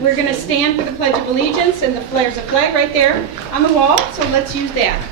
We're going to stand for the Pledge of Allegiance, and there's a flag right there on the wall, so let's use that.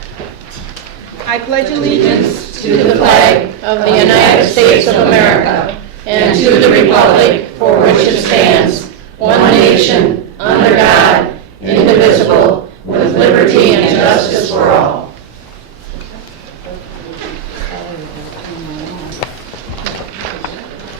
I pledge allegiance to the flag of the United States of America and to the republic for which it stands, one nation, under God, indivisible, with liberty and justice for all.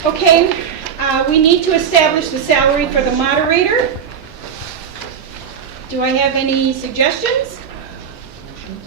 Okay, we need to establish the salary for the moderator. Do I have any suggestions?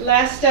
Last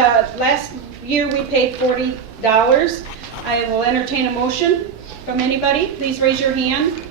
year we paid $40. I will entertain a motion from anybody. Please raise your hand.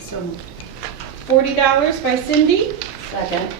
So $40 by Cindy, second.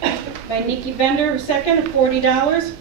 by Nikki Bender, second at $40.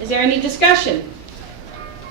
Is there any discussion?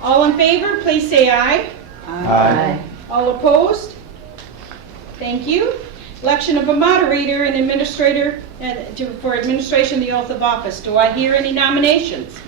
All in favor, please say aye. Aye. All opposed? Thank you. Election of a moderator and administrator for administration of the oath of office. Do I hear any nominations?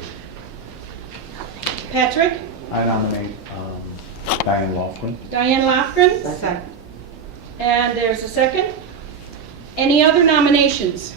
Patrick? I nominate Diane Lofgren. Diane Lofgren? Second. And there's a second. Any other nominations?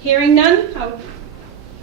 Hearing none, I'll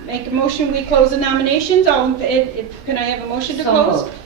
make a motion, we close the nominations. Can I have a motion to So close? moved.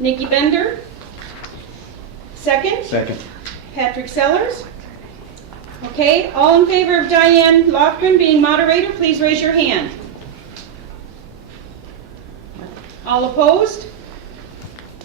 Nikki Bender? Second? Second. Patrick Sellers? Okay, all in favor of Diane Lofgren being moderator, please raise your hand. All opposed?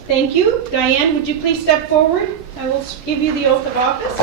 Thank you. Diane, would you please step forward? I will give you the oath of office.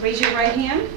Raise your right hand.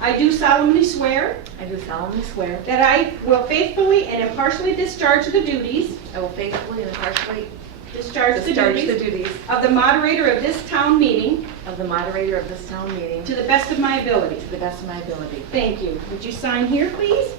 I do solemnly swear I do solemnly swear that I will faithfully and impartially discharge the duties I will faithfully and impartially discharge the discharge the duties duties of the moderator of this town meeting of the moderator of this town meeting to the best of my ability. to the best of my ability. Thank you. Would you sign here, please?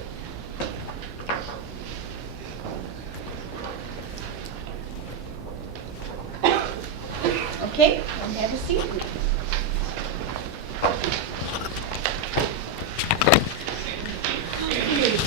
Okay, and have a seat.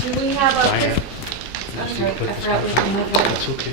Do we have a... Diane. I'm sorry, I forgot we have a... That's okay.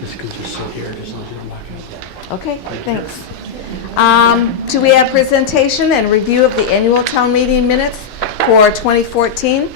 This can just sit here. There's nothing I'm not going to... Okay, thanks. Do we have presentation and review of the annual town meeting minutes for 2014?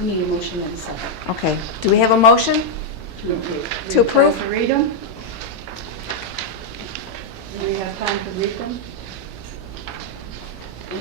We need a motion and a second. Okay, do we have a motion to approve? To read them? Do we have time to read them?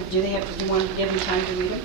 Do you want to give them time to read them?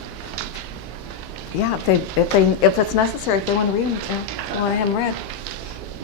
Yeah, if it's necessary, if they want to read them, I want to have them read.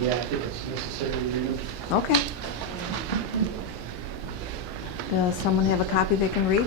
Yeah, I think it's necessary to read them. Okay. Does someone have a copy they can read?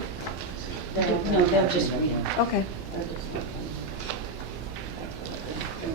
No, they'll just read them. Okay.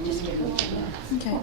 Just give them to them. Okay.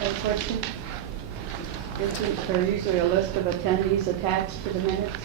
Any question? Isn't there usually a list of attendees attached to the minutes?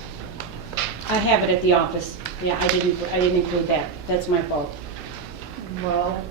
I have it at the office. Yeah, I didn't include that. That's my fault. Well,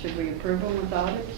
should we approve them without it?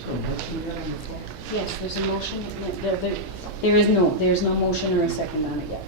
So what do we have on the floor? Yes, there's a motion. There's no motion or a second on it yet.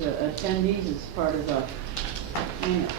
The attendees is part of the minutes.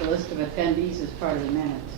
The list of attendees is part of the minutes.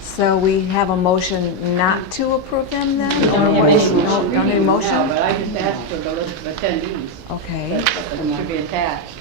So we have a motion not to approve them then? We don't or have what any is- motion. Don't need a No, motion? but I just asked for the list of attendees. Okay. That should be attached.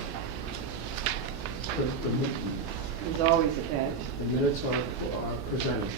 The mi- It's always attached. the minutes are presented.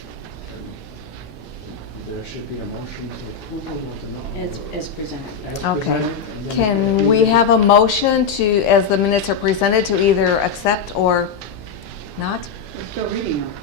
And there should be a motion to approve them or to not. As presented. As Okay. presented, and then Can we have a motion to, as the minutes are presented, to either accept or not? We're still reading them.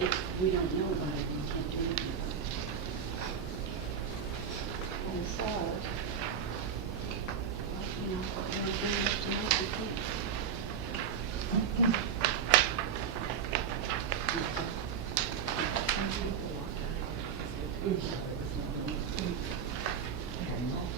If we don't know about it, we can't do anything. And so, you know, what we're doing is tonight, we can't.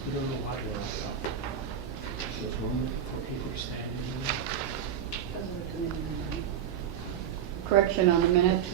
We don't know why we're out. There's room for people standing. Correction on the minutes.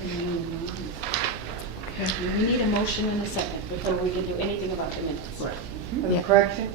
We need a motion and a second before we can do anything about the minutes. Right. Have a Yeah. correction?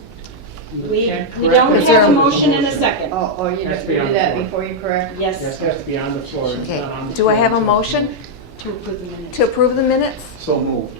We Can't don't correct Is there have a a motion and a second. Oh, you Has to be do on the that floor. before you correct? Yes, Yes, it has to be on the floor. It's Okay, not on the do I have a floor. motion to approve the minutes. to approve the minutes? So moved.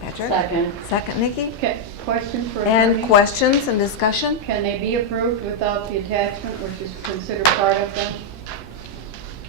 Patrick? Second. Second, Nikki? Okay, question for And attorney? questions and discussion? Can they be approved without the attachment, which is considered part of them?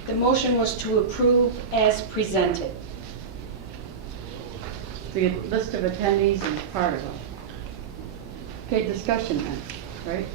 The motion was to approve as presented. The list of attendees is part of them. Okay, discussion then, right?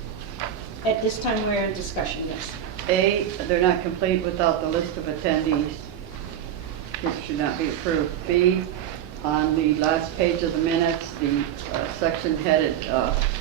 At this time, we're in discussion, yes. A, they're not complete without the list of attendees. It should not be approved. B, on the last page of the minutes, the section headed,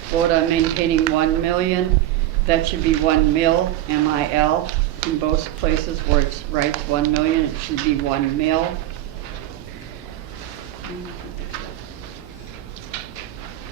vote on maintaining 1 million. That should be 1 mil, M-I-L. In both places where it writes 1 million, it should be 1 mil.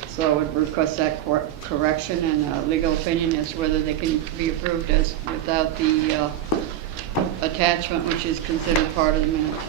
So I would request that correction, and legal opinion as whether they can be approved as without the attachment, which is considered part of the minutes.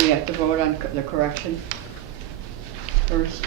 We have to vote on the correction first.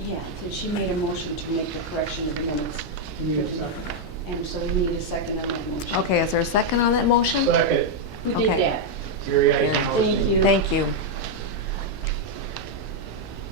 Yeah, so she made a motion to make the correction of the minutes. Need a second? And so we need a second on that motion. Okay, is there a second on that motion? Second. We did Okay. that. Jerry Eisenhower. Thank you. Thank you.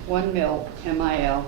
1 mil, M-I-L,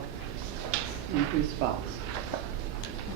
increase box.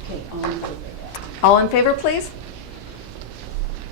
Okay, all in favor of that? All in favor, please?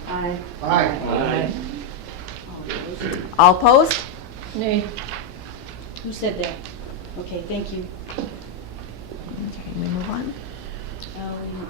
Aye. Aye. All opposed? All opposed? Nay. Who said that? Okay, thank you. Okay, we move on.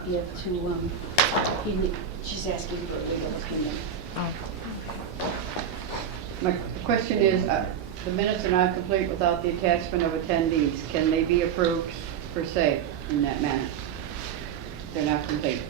We have to, she's asking for a legal opinion. Oh. My question is, the minutes are not complete without the attachment of attendees. Can they be approved per se in that manner? They're not complete.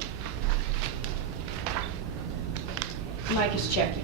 Mike is checking.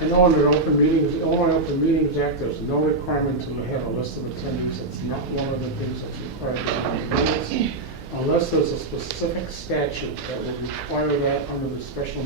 I know under Open Meetings, Illinois Open Meetings Act, there's no requirement to have a list of attendees. It's not one of the things that's required in the minutes. Unless there's a specific statute that would require that under the special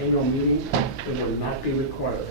annual meeting, it would not be required.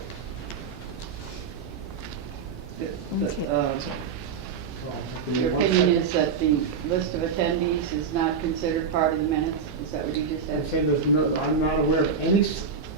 Your opinion is that the list of attendees is not considered part of the minutes? Is that what you just I'm said? saying there's no, I'm not aware of any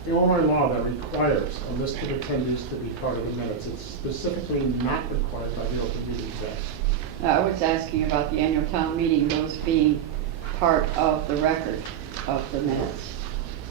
Illinois law that requires a list of attendees to be part of the minutes. It's specifically not required by the Open Meetings Act. I was asking about the annual town meeting, those being part of the record of the minutes.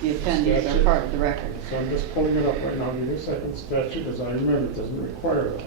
The attendees are Statute. part of the record. So I'm just pulling it up right now. Give me a second. Statute, as I remember, it doesn't require that.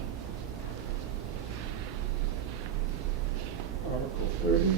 Article 30.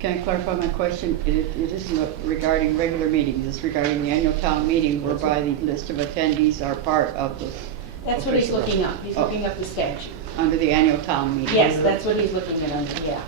Can I clarify my question? It isn't regarding regular meetings, it's regarding the annual town meeting whereby the list of attendees are part of the, That's what he's looking up. He's Oh. looking up the statute. under the annual town meeting. Yes, that's what he's looking at under, yeah.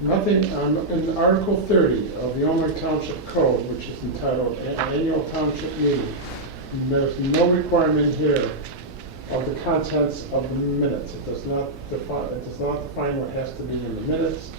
Nothing, in Article 30 of the Illinois Township Code, which is entitled Annual Township Meeting, there's no requirement here of the contents of the minutes. It does not define what has to be in the minutes.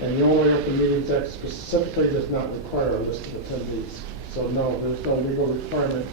And the Illinois Open Meetings Act specifically does not require a list of attendees. So no, there's no legal requirement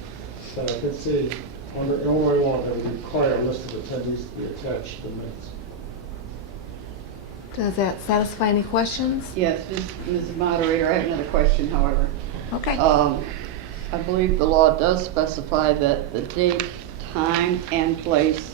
that I can see under Illinois law that would require a list of attendees to be attached to the minutes. Does that satisfy any questions? Yes, Mrs. Moderator, I have another question, however. Okay. I believe the law does specify that the date, time, and place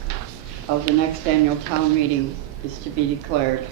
of the next annual town meeting is to be declared.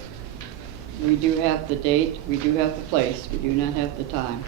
We do have the date, we do have the place, we do not have the time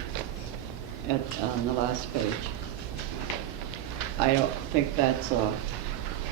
on the last page. I don't think that's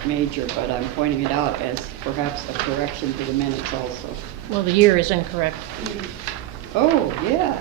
major, but I'm pointing it out as perhaps a correction to the minutes also. Well, the year is incorrect. Oh, yeah.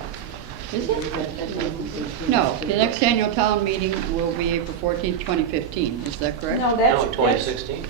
Is it? No, the next annual town meeting will be April 14th, 2015. Is that correct? No, that's. No, 2016.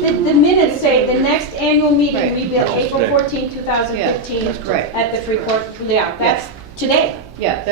The minutes say the next annual meeting Right. will be April 14, 2015. Yeah, that's correct. At the Freeport, yeah, that's today. Yeah,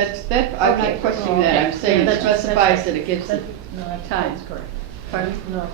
I'm Okay. not questioning that. I'm Okay. saying it That's- specifies that it gives the No, time. that's correct. Pardon? No,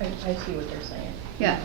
I see what they're saying. Yeah,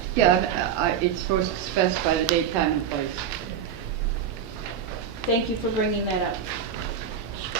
it's supposed to specify the date, time, and place. Thank you for bringing that up.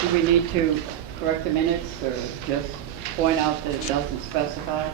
Do we need to correct the minutes or just point out that it doesn't specify?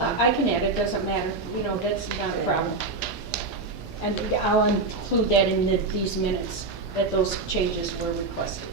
I can add it, doesn't matter, that's not a problem. And I'll include that in these minutes, that those changes were requested.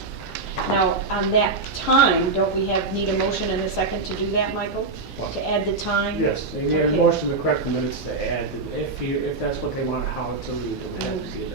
Now, on that time, don't we need a motion and a second to do that, Michael? What? To add the time? Yes, you need a Okay. motion to correct the minutes to add, if that's what they want, how to read it, we have to see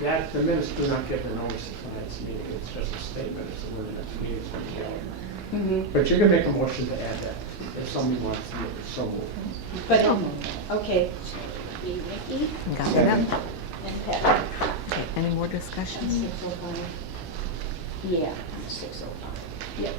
that. The minutes do not give the notice of tonight's meeting, it's just a statement, it's a word that the meeting's going to be held. But you can make a motion to add that, if somebody wants to, so move. But, okay. Be Nikki Got it. and Pat. Okay, any more discussion? Yeah, 6:05. Yep.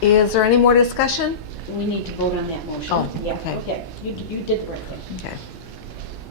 Is there any more discussion? We need to vote on that motion. Oh, Yeah, okay. okay. You did the right thing. Okay.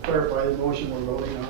Clarify the motion we're voting on.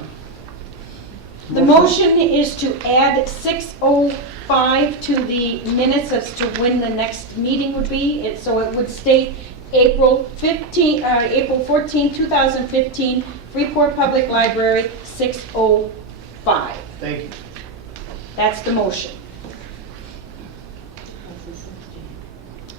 The motion is to add 6:05 to the minutes as to when the next meeting would be. So it would state April 14, 2015, Freeport Public Library, 6:05. Thank you. That's the motion.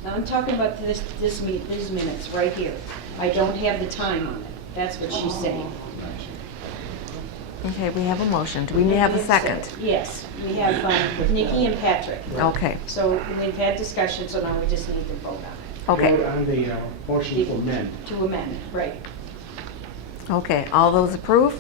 Now I'm talking about these minutes right here. I don't have the time on it. That's what she's saying. Okay, we have a motion. Do we have a second? Yes, we have Nikki and Patrick. Okay, So we've had discussion, so now we just need to vote on it. okay, Vote on the motion to amend. To amend, right. okay. All those approve?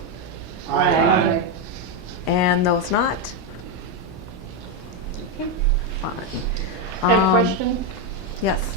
Aye. And those not? Okay. Fine. I have a question. Yes.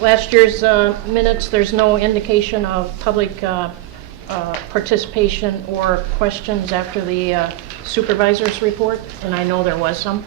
Last year's minutes, there's no indication of public participation or questions after the supervisor's report, and I know there was some.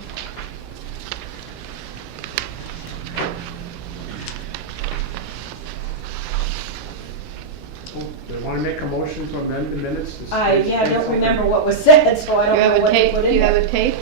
Do you want to make a motion to amend the minutes? I don't remember what was said, so I Do don't you have know a what to tape? put Do in you have there. a tape?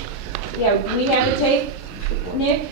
Yeah, do we have a tape, Nick,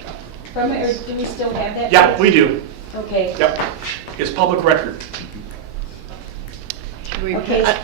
from it, or do we still have that? Yeah, we do. Okay. Yep. It's public record. Should we? Okay,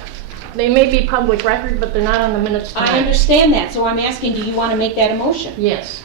They may be public record, but they're not on the minutes tonight. I understand that, so I'm asking, do you want to make that a motion? Yes.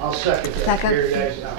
I'll second that. Second. Here, guys, now.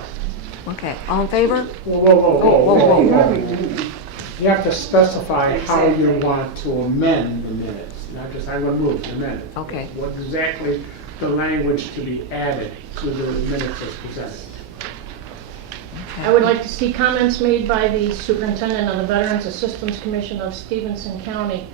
Okay, all in favor? Whoa, whoa, whoa, Whoa, whoa, whoa, whoa. You have to specify how you want to amend the minutes, not just I will move, amend it. Okay. What exactly the language to be added to the minutes as presented. I would like to see comments made by the superintendent of the Veterans Assistance Commission of Stevenson County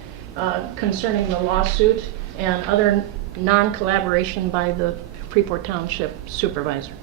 concerning the lawsuit and other non-collaboration by the Freeport Township Supervisor.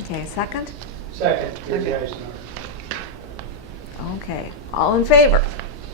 Okay, second? Second. Here, guys, now. Okay, all in favor?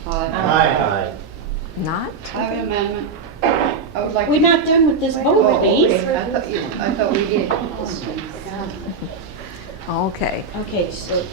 Aye. Not? I have an amendment. I would like. We're not done with this vote, Oh, please. okay. I thought we did. Okay, Okay, so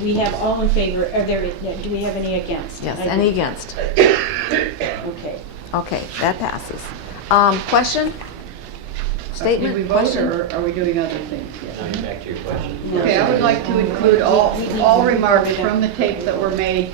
We have all in favor, do we have any against? Yes, I any do. against? Okay. Okay, that passes. Question? Did Statement? we vote, Question? or are we doing other things yet? Now you're back to your question. Okay, I would like to include all remarks from the tape that were made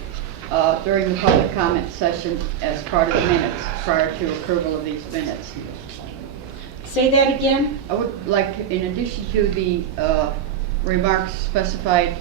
during the public comment session as part of the minutes, prior to approval of these minutes. Say that again? I would like, in addition to the remarks specified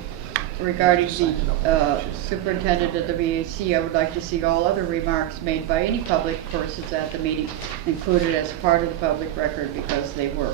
regarding the superintendent of the VAC, I would like to see all other remarks made by any public persons at the meeting included as part of the public record, because they were.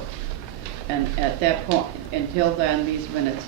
And at that point, until then, these minutes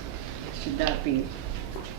should not be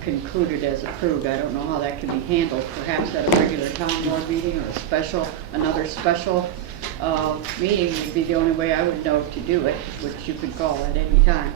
concluded as approved. I don't know how that can be handled, perhaps at a regular town board meeting or another special meeting would be the only way I would know to do it, which you could call at any time,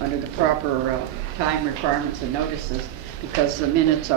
under the proper time requirements and notices, because the minutes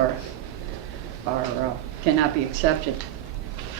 cannot be accepted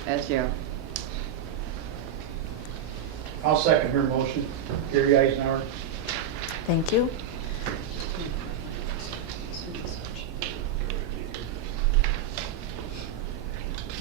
as they are. I'll second her motion. Gary Eisenhower. Thank you.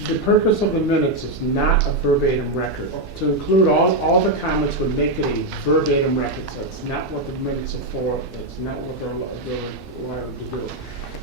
The purpose of the minutes is not a verbatim record. To include all the comments would make it a verbatim record. That's not what the minutes are for. That's not what they're allowed to do.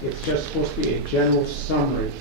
It's just supposed to be a general summary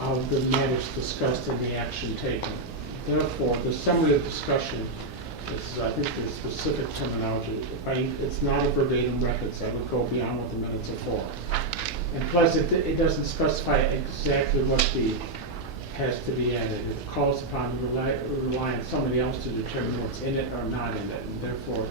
of the matters discussed and the action taken. Therefore, the summary of discussion is, I think, the specific terminology. It's not a verbatim record, so I would go beyond what the minutes are for. And plus, it doesn't specify exactly what has to be added. It calls upon rely on somebody else to determine what's in it or not in it, and therefore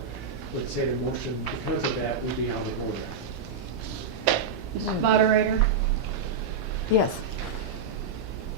would say the motion, because of that, would be out of order. Mrs. Moderator? Yes.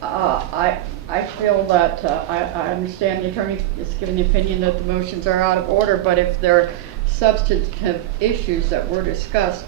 I feel that, I understand the attorney is giving the opinion that the motions are out of order, but if there are substantive issues that were discussed,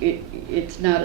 it's not,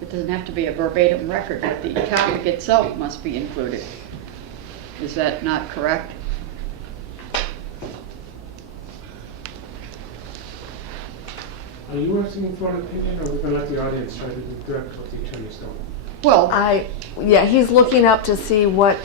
it doesn't have to be a verbatim record, but the topic itself must be included. Is that not correct? Are you asking for an opinion, or are we going to let the audience try to direct what the attorney's doing? Well, Yeah, he's looking up to see what,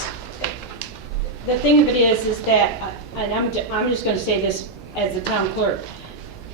The thing of it is that, and I'm just going to say this as the town clerk,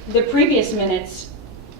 the previous minutes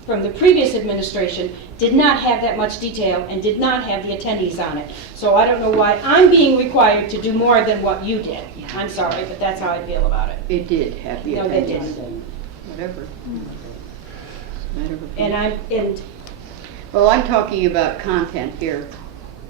from the previous administration did not have that much detail and did not have the attendees on it. So I don't know why I'm being required to do more than what you did. I'm sorry, but that's how I feel about it. it did have the No, they attendance. didn't. Whatever. Matter of And opinion. Well, I'm talking about content here,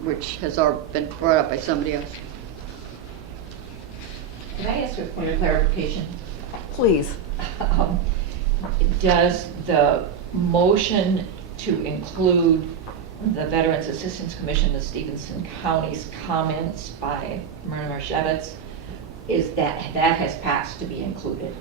which has already been brought up by somebody else. Can I ask a point of clarification? please. Does the motion to include the Veterans Assistance Commission of Stevenson County's comments by Myrna Marshevitz, is that has passed to be included?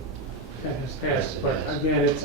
That has passed, but again,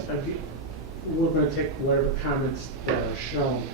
we're going to take whatever comments that are shown.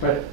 But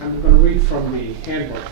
I'm going to read from the handbook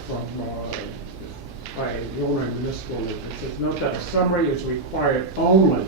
by the owner of municipal league. It says, note that a summary is required only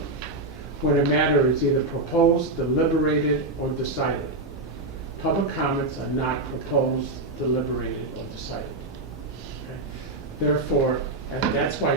when a matter is either proposed, deliberated, or decided. Public comments are not proposed, deliberated, or decided. Okay? Therefore, and that's why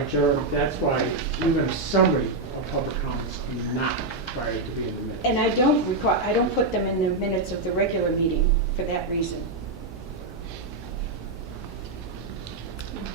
even a summary of public comments are not required to be in the minutes. And I don't put them in the minutes of the regular meeting for that reason.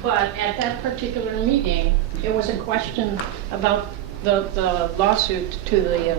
But at that particular meeting, it was a question about the lawsuit to the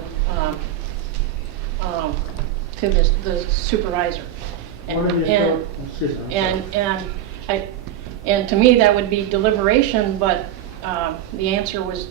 supervisor. One of the And- excuse me, I'm sorry. And to me, that would be deliberation, but the answer was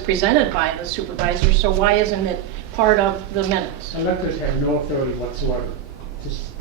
presented by the supervisor, so why isn't it part of the minutes? Electors have no authority whatsoever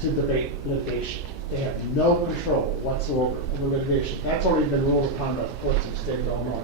to debate litigation. They have no control whatsoever over litigation. That's already been ruled upon by the courts of the state of Illinois.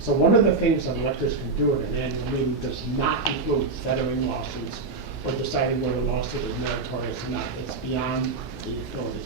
So one of the things that electors can do at an annual meeting does not include settling lawsuits or deciding whether a lawsuit is meritorious or not. It's beyond the authority.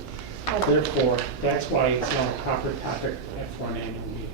Therefore, that's why it's not a proper topic for an annual meeting.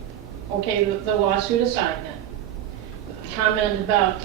Okay, the lawsuit aside then. comment about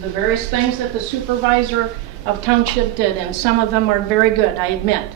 the various things that the supervisor of township did, and some of them are very good, I admit.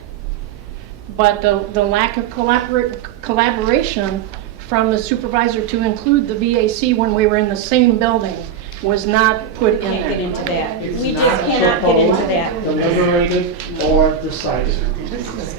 But the lack of collaboration from the supervisor to include the VAC when we were in the same building was not put in Can't get there. into that. It's We not just cannot get into proposed, that. deliberated, or decided.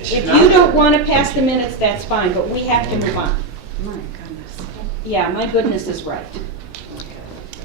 If you don't want to pass the minutes, that's fine, but we have to move on. My goodness. Yeah, my goodness is right.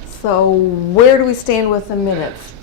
So where do we stand with the minutes?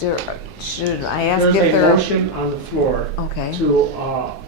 Should I ask if There's a there? motion on the floor Okay. to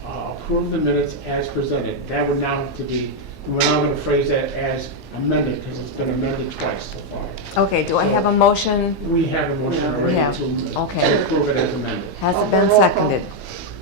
approve the minutes as presented. That would now have to be, we're now going to phrase that as amended, because it's been amended twice so far. Okay, do I have a motion? We have a motion already have. to Okay. approve it as amended. Has it been seconded?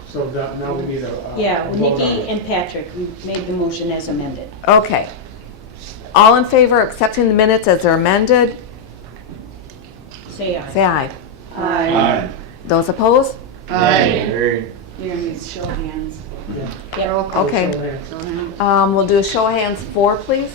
So now we need a Yeah, a vote on Nikki it. and Patrick made the motion as amended. Okay. All in favor of accepting the minutes as they're amended, Say aye. say aye. Aye. Those opposed? Aye. You're gonna need to show hands. Yep. Roll call. Okay. Show of hands. We'll do a show of hands, 4, please.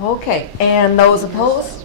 Okay, and those opposed?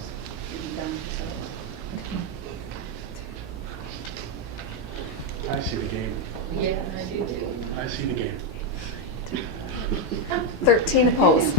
I see the game. Yeah, I do too. I see the game. 13 opposed.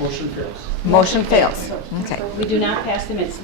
Motion fails. Motion fails. Okay, We do not pass the minutes.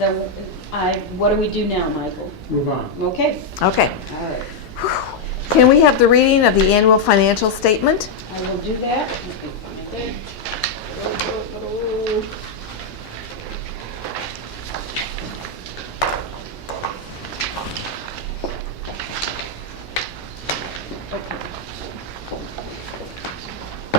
What do we do now, Michael? Move on. Okay, okay. all right. Can we have the reading of the annual financial statement? I will do that. Okay.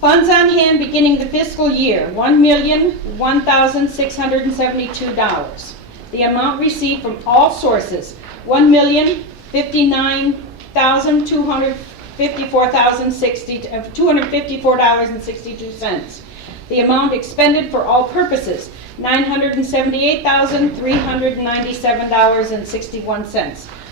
Funds on hand beginning the fiscal year, $1,001,672. The amount received from all sources, $254,62. The amount expended for all purposes, $978,397.61.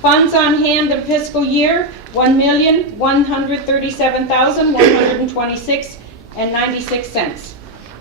Funds on hand of fiscal year, $1,137,126.96.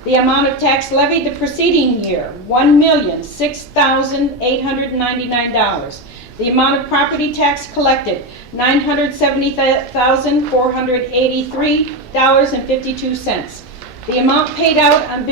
The amount of tax levied the preceding year, $1,006,899. The amount of property tax collected, $970,483.52. The amount paid out on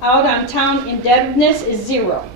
out on town indebtedness is $0.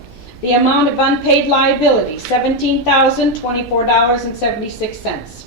The amount of unpaid liability, $17,024.76.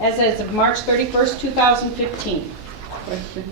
As of March 31st, 2015. Question?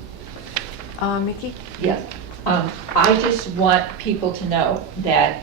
Mickey? Yes. I just want people to know that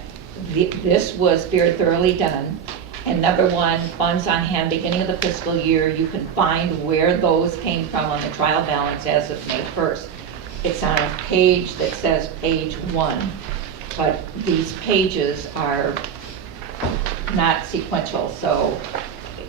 this was very thoroughly done. And number one, funds on hand beginning of the fiscal year, you can find where those came from on the trial balance as of May 1st. It's on a page that says page 1, but these pages are not sequential, so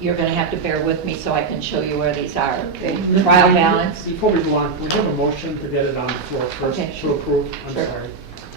you're going to have to bear with me so I can show you where these are. Okay. Trial balance. Before we go on, we have a motion to get it on the floor first, Okay. to approve. I'm Sure. sorry.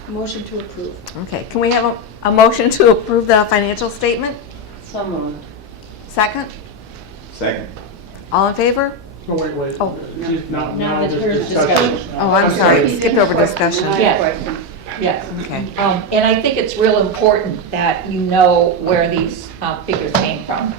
Motion to approve. Okay, can we have a motion to approve the financial statement? So moved. Second? Second. All in favor? No, wait. Oh. Now that there's there's discussion. Oh, I'm sorry, skipped over discussion. I have a Yes. question. Yes. Okay. And I think it's real important that you know where these figures came from.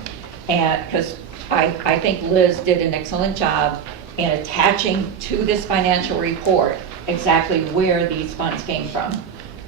And, because I think Liz did an excellent job in attaching to this financial report exactly where these funds came from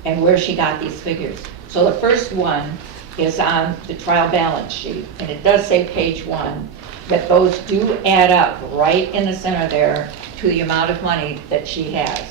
and where she got these figures. So the first one is on the trial balance sheet, and it does say page 1, that those do add up right in the center there to the amount of money that she has.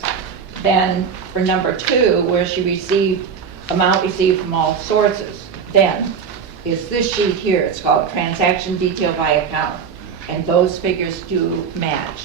Then for number 2, where she received, amount received from all sources, then is this sheet here. It's called transaction detail by account, and those figures do match.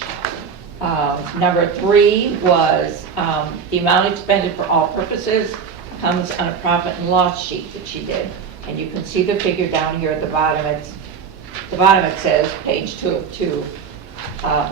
Number 3 was the amount expended for all purposes comes on a profit and loss sheet that she did. And you can see the figure down here at the bottom. It says page 2 of 2.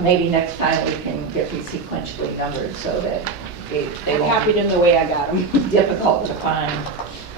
Maybe next time we can get these sequentially numbered so that they I won't copied them the way I got them. be difficult to find.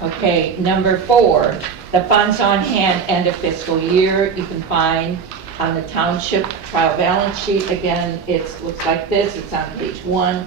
Okay, number 4, the funds on hand end of fiscal year, you can find on the township trial balance sheet. Again, looks like this, it's on page 1,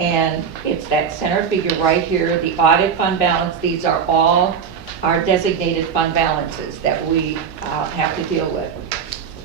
and it's that center figure right here, the audit fund balance. These are all our designated fund balances that we have to deal with.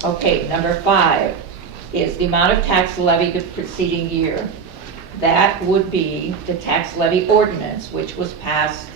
Okay, number 5 is the amount of tax levied the preceding year. That would be the tax levy ordinance, which was passed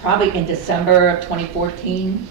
probably in December of 2014.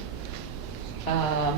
I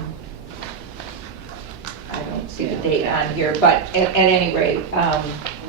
don't see the date on here, but at any rate,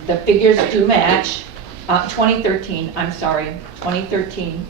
the figures do match. 2013, I'm sorry, 2013.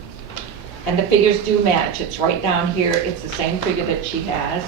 And the figures do match. It's right down here. It's the same figure that she has.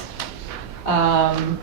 And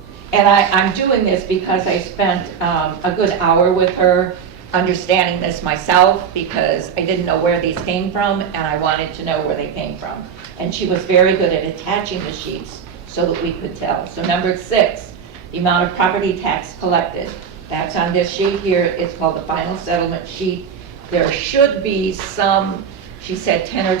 I'm doing this because I spent a good hour with her understanding this myself, because I didn't know where these came from and I wanted to know where they came from. And she was very good at attaching the sheets so that we could tell. So number 6, the amount of property tax collected. That's on this sheet here. It's called the final settlement sheet. There should be some, she said 10 or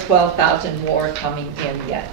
12,000 more coming in yet.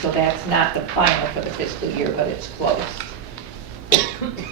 So that's not the final for the fiscal year, but it's close.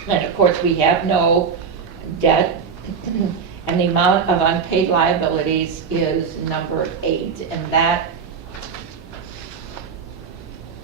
And of course, we have no debt, and the amount of unpaid liabilities is number 8, and that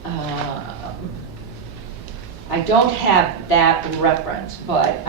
I don't have that reference, but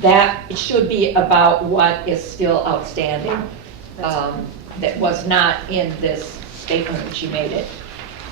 that should be about what is still outstanding. That was not in this statement when she made it.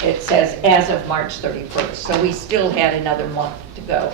It says as of March 31st, so we still had another month to go.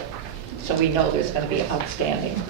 So we know there's going to be outstanding.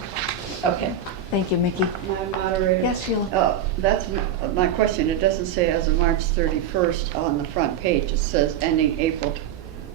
Okay. Thank you, Mickey. Madam Moderator? Yes, Sheila. That's my question. It doesn't say as of March 31st on the front page. It says ending April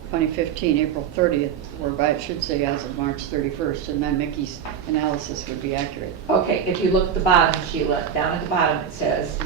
2015, April 30th, whereby it should say as of March 31st, and then Mickey's analysis would be accurate. Okay, if you look at the bottom, Sheila, down at the bottom it says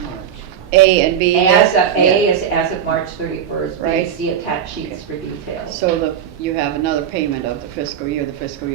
A and B. A is as of March 31st, Right. B, see attached sheets for details. So you have another payment of the fiscal year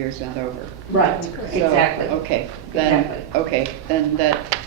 is not over. Right, So, exactly. Okay, then, Exactly. okay, then that,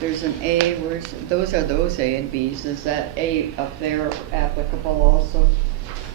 there's an A, those are those A and Bs. Is that A up there applicable also?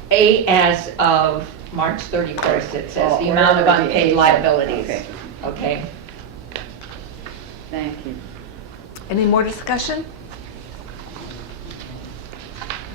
A as of March 31st, it says Oh, the amount of wherever the unpaid A- liabilities. Okay, Okay. thank you. Any more discussion?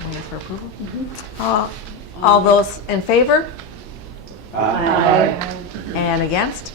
Ready for approval? All those in favor Aye. and against?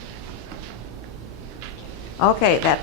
Okay, that.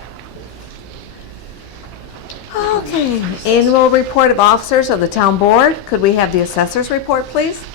Okay, annual report of officers of the town board. Could we have the assessor's report, please?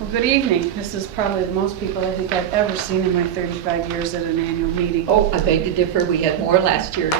Well, good evening. This is probably the most people I think I've ever seen in my 35 years at an annual meeting. Oh, I beg to differ, we had more last year.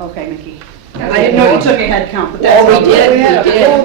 Okay, Mickey. I didn't know you took a head count, but that's Oh, all we did,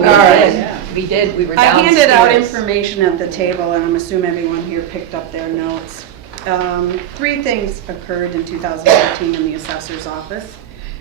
right. we did, we were I downstairs. handed out information at the table, and I'm assuming everyone here picked up their notes. 3 things occurred in 2014 in the assessor's office.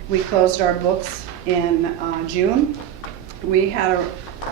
We closed our books in June. We had,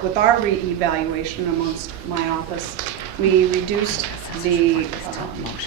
with our reevaluation amongst my office, we reduced the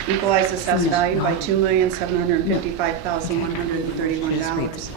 equalized assessed value by $2,755,131.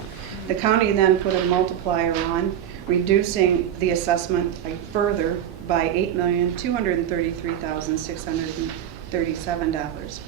The county then put a multiplier on, reducing the assessment further by $8,233,637.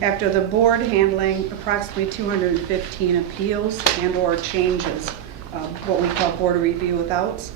After the board handling approximately 215 appeals and/or changes, what we call board review withouts,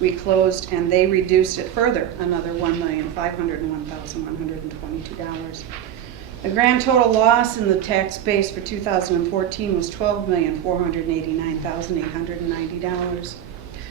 we closed and they reduced it further, another $1,501,122. The grand total loss in the tax base for 2014 was $12,489,890.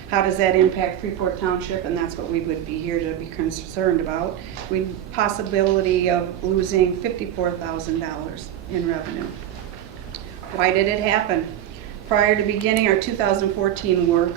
How does that impact Freeport Township? And that's what we would be here to be concerned about. We possibility of losing $54,000 in revenue. Why did it happen? Prior to beginning our 2014 work,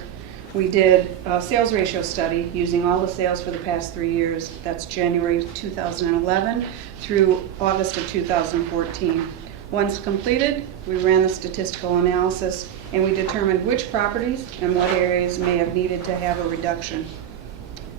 we did a sales ratio study using all the sales for the past 3 years. That's January 2011 through August of 2014. Once completed, we ran the statistical analysis and we determined which properties and what areas may have needed to have a reduction.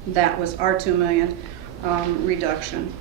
That was our $2 million reduction.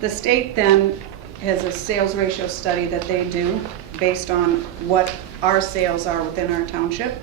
The state then has a sales ratio study that they do based on what our sales are within our township.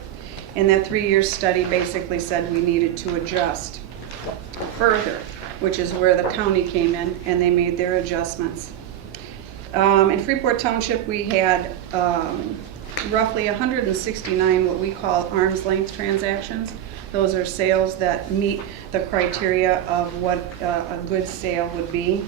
And that 3-year study basically said we needed to adjust further, which is where the county came in and they made their adjustments. In Freeport Township, we had roughly 169 what we call arm's length transactions. Those are sales that meet the criteria of what a good sale would be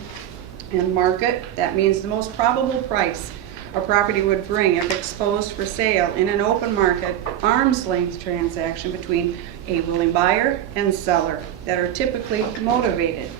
in market. That means the most probable price a property would bring if exposed for sale in an open market arm's length transaction between a willing buyer and seller that are typically motivated,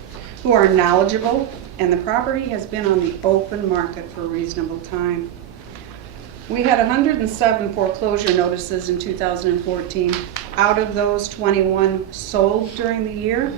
who are knowledgeable, and the property has been on the open market for a reasonable time. We had 107 foreclosure notices in 2014. Out of those, 21 sold during the year,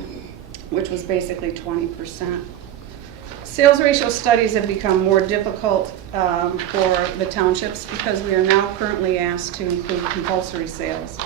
which was basically 20%. Sales ratio studies have become more difficult for the townships because we are now currently asked to include compulsory sales.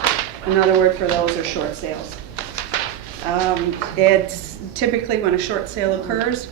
Another word for those are short sales. It's typically when a short sale occurs,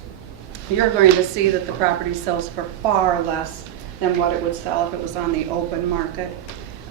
you're going to see that the property sells for far less than what it would sell if it was on the open market.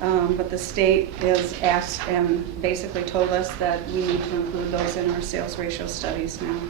But the state has asked and basically told us that we need to include those in our sales ratio studies now.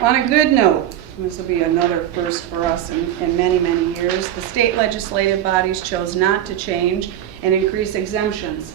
On a good note, this will be another first for us in many, many years, the state legislative bodies chose not to change and increase exemptions.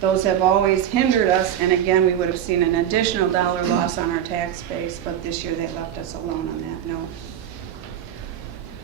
Those have always hindered us, and again, we would have seen an additional dollar loss on our tax base, but this year they left us alone on that note.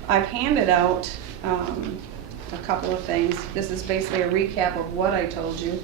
I've handed out a couple of things. This is basically a recap of what I told you.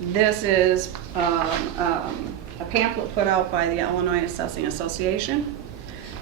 This is a pamphlet put out by the Illinois Assessing Association,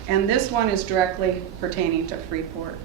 and this one is directly pertaining to Freeport.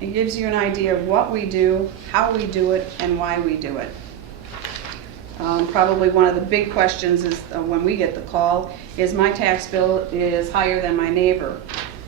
It gives you an idea of what we do, how we do it, and why we do it. Probably one of the big questions is when we get the call is my tax bill is higher than my neighbor.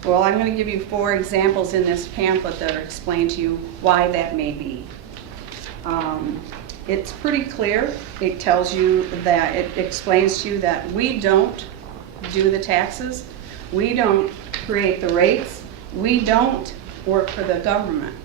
Well, I'm going to give you 4 examples in this pamphlet that explain to you why that may be. It's pretty clear. It tells you that, it explains to you that we don't do the taxes, we don't create the rates, we don't work for the government.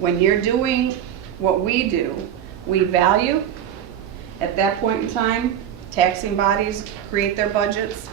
When you're doing what we do, we value. At that point in time, taxing bodies create their budgets.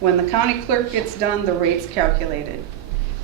When the county clerk gets done, the rate's calculated.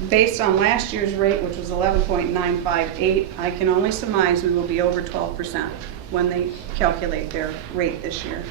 Based on last year's rate, which was 11.958, I can only surmise we will be over 12% when they calculate their rate this year.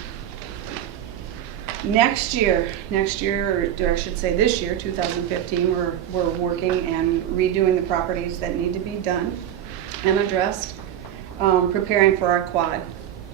Next year, or I should say this year, 2015, we're working and redoing the properties that need to be done and addressed, preparing for our quad.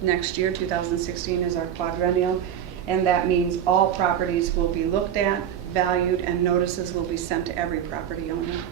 Next year, 2016, is our quadrennial, and that means all properties will be looked at, valued, and notices will be sent to every property owner.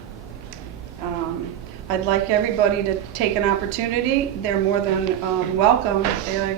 I'd like everybody to take an opportunity. They're more than welcome.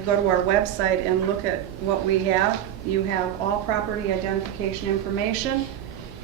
Go to our website and look at what we have. You have all property identification information.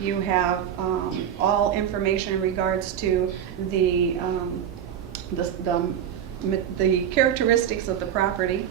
You have all information in regards to the characteristics of the property.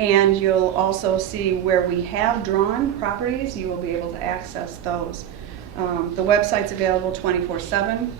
And you'll also see where we have drawn properties. You will be able to access those. The website's available 24/7.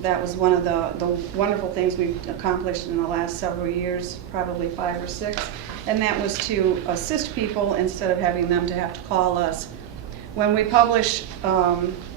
That was one of the wonderful things we've accomplished in the last several years, probably 5 or 6, and that was to assist people instead of having them to have to call us. When we publish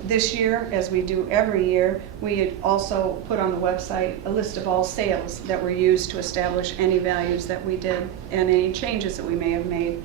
this year, as we do every year, we had also put on the website a list of all sales that were used to establish any values that we did and any changes that we may have made.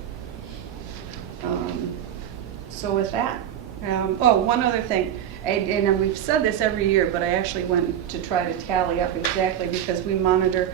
So with that, one other thing. And we've said this every year, but I actually went to try to tally up exactly because we monitor,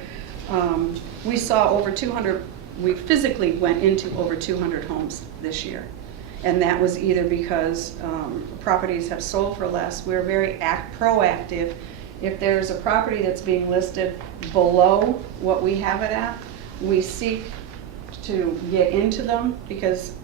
we saw over 200, we physically went into over 200 homes this year. And that was either because properties have sold for less. We're very proactive. If there's a property that's being listed below what we have it at, we seek to get into them because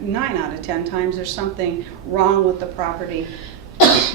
9 out of 10 times there's something wrong with the property.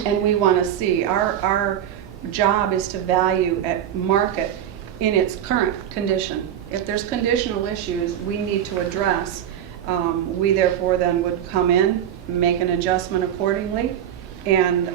And we want to see. Our job is to value at market in its current condition. If there's conditional issues we need to address, we therefore then would come in, make an adjustment accordingly. And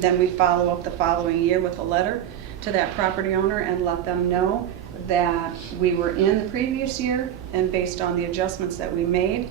then we follow up the following year with a letter to that property owner and let them know that we were in the previous year, and based on the adjustments that we made,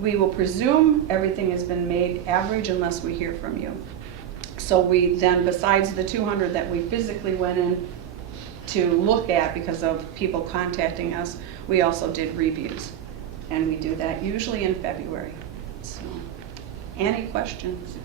we will presume everything has been made average unless we hear from you. So we then, besides the 200 that we physically went in to look at because of people contacting us, we also did reviews. And we do that usually in February. So, any questions?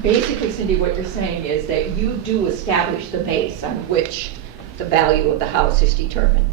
Basically, Cindy, what you're saying is that you do establish the base on which the value of the house is determined.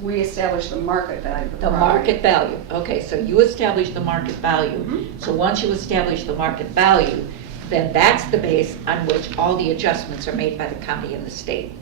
We establish the market value of the The property. market value. Okay, so you establish the market value. So once you establish the market value, then that's the base on which all the adjustments are made by the county and the state.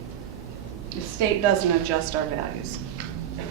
The state doesn't adjust our values.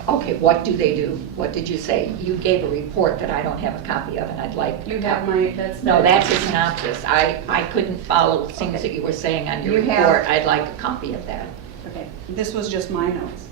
Okay, what do they do? What did you say? You gave a report that I don't have a copy of, and I'd like. You have my, that's. No, that's a synopsis. I couldn't follow things that you were saying on your You have- report. I'd like a copy of that. Okay, this was just my notes,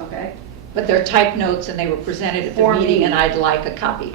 okay? But they're typed notes and they were presented at the For meeting me. and I'd like a copy.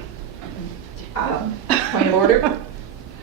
Point of order?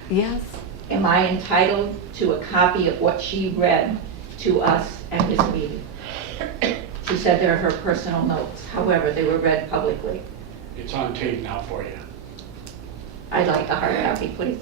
Yes? Am I entitled to a copy of what she read to us at this meeting? She said they're her personal notes. However, they were read publicly. It's on tape now for you. I'd like a hard copy, please.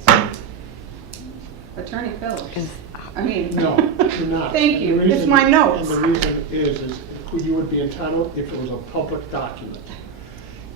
Attorney Phillips. I mean. No, you're not. Thank you. The It's reason- my notes. And the reason is you would be entitled if it was a public document.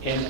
And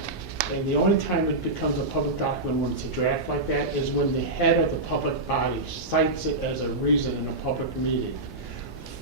the only time it becomes a public document when it's a draft like that is when the head of the public body cites it as a reason in a public meeting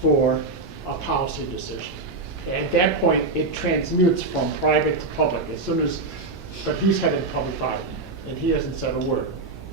for a policy decision. At that point, it transmutes from private to public as soon as, but he's head of the public body and he hasn't said a word.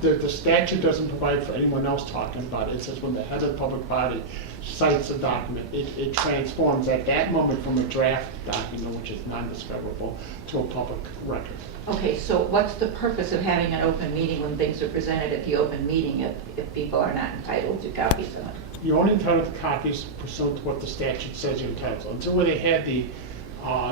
The statute doesn't provide for anyone else talking about it. It says when the head of the public body cites a document, it transforms at that moment from a draft document, which is non-discoverable, to a public record. Okay, so what's the purpose of having an open meeting when things are presented at the open meeting if people are not entitled to copies of it? You're only entitled to copies pursuant to what the statute says you're entitled to. Until they had the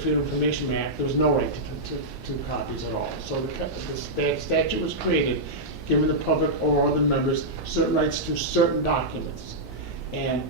Freedom of Information Act, there was no right to copies at all. So the statute was created, giving the public or other members certain rights to certain documents. And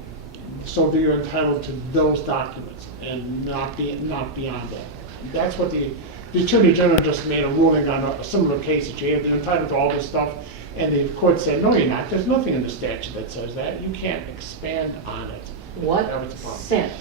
so you're entitled to those documents and not beyond that. That's what the Attorney General just made a ruling on a similar case that you're entitled to all this stuff. And the court said, no, you're not. There's nothing in the statute that says that. You can't expand on it. What That was the problem. sense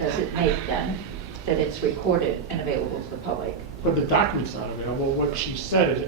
does it make then that it's recorded and available to the public? But the document's not available. What she said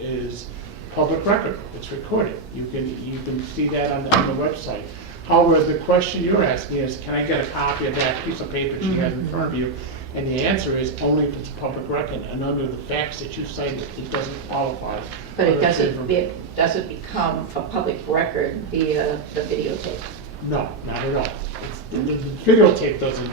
is public record. It's recorded. You can see that on the website. However, the question you're asking is, can I get a copy of that piece of paper she has in front of you? And the answer is only if it's a public record. And under the facts that you cited, it doesn't qualify. But it doesn't become a public record via the videotape. No, not at all. The videotape doesn't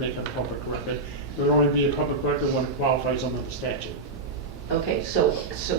make a public record. It would only be a public record when it qualifies under the statute. Okay, so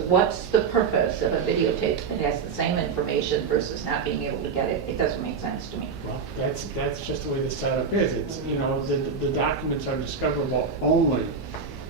what's the purpose of a videotape that has the same information versus not being able to get it? It doesn't make sense to me. Well, that's just the way the setup is. It's, the documents are discoverable only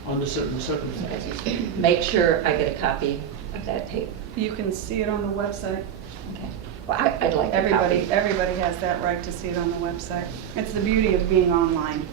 under certain circumstances. Make sure I get a copy of that tape. You can see it on the website. Okay. Well, I'd like a copy. Everybody has that right to see it on the website. It's the beauty of being online.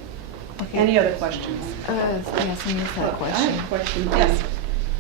Any other questions? Yes, and use that I question. have a question. Yes.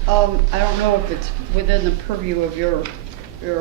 I don't know if it's within the purview of your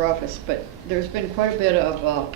office, but there's been quite a bit of,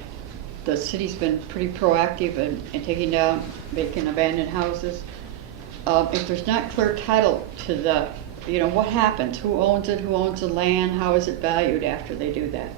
the city's been pretty proactive in taking down vacant abandoned houses. If there's not clear title to the, what happens? Who owns it? Who owns the land? How is it valued after they do that?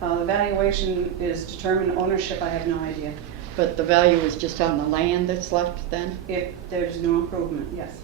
The valuation is determined, ownership, I have no idea. But the value is just on the land that's left then? If there's no improvement, yes.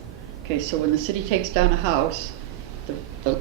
Okay, so when the city takes down a house,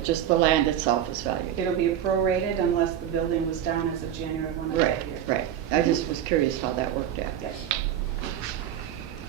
just the land itself is valued? It'll be prorated unless the building was down as of January 1 of that year. Right. I just was curious how that worked out. Yes.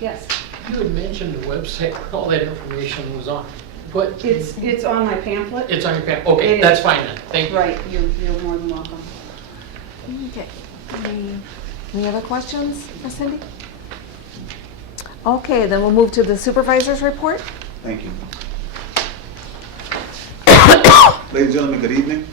Yes. You had mentioned the website where all that information was on. What? It's on my pamphlet. It's on your pamphlet. It Okay, is. that's fine then. Thank you. Right, you're more than welcome. Okay. Any other questions for Cindy? Okay, then we'll move to the supervisor's report. Thank you. Ladies and gentlemen, good evening.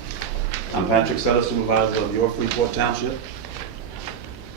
I'm Patrick Seller, Supervisor of your Freeport Township.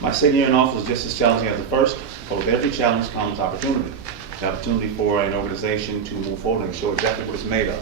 My second year in office is just as challenging as the first, but with every challenge comes opportunity. The opportunity for an organization to move forward and show exactly what it's made of.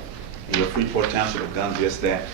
And your Freeport Township has done just that.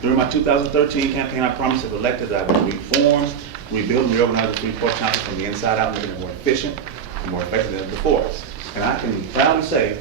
During my 2013 campaign, I promised if elected that I would reform, rebuild, and reorganize the Freeport Township from the inside out, making it more efficient and more effective than before. And I can proudly say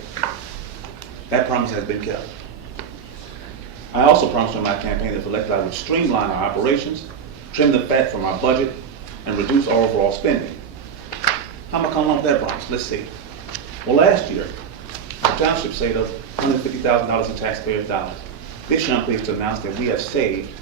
that promise has been kept. I also promised in my campaign that if elected, I would streamline our operations, trim the fat from our budget, and reduce our overall spending. How am I coming along with that promise? Let's see. Well, last year, the township saved up $150,000 in taxpayers' dollars. This year, I'm pleased to announce that we have saved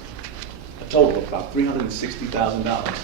a total of about $360,000.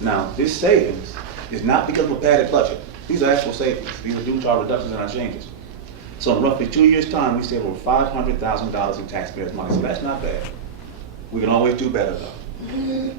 Now, this savings is not because of a padded budget. These are actual savings. These are due to our reductions and our changes. So in roughly 2 years' time, we saved over $500,000 in taxpayers' money. So that's not bad. We can always do better, though.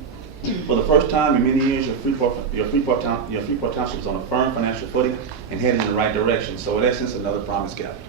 For the first time in many years, your Freeport Township is on a firm financial footing and heading in the right direction. So in essence, another promise kept.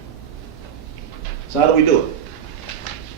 So how do we do it?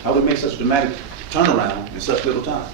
How do we make such a dramatic turnaround in such little time?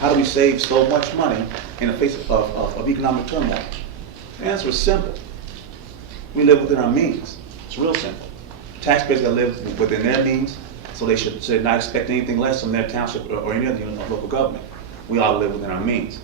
How do we save so much money in the face of economic turmoil? The answer is simple. We live within our means. It's real simple. Taxpayers gotta live within their means, so they should not expect anything less from their township or any other unit of local government. We all live within our means.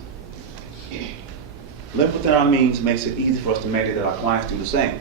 Living within our means makes it easy for us to mandate that our clients do the same.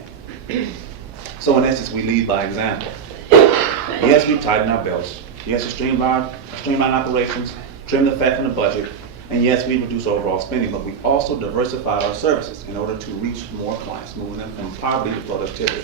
So in essence, we lead by example. Yes, we tighten our belts. Yes, we streamline operations, trim the fat from the budget, and yes, we reduce overall spending, but we also diversified our services in order to reach more clients, moving them from poverty to productivity.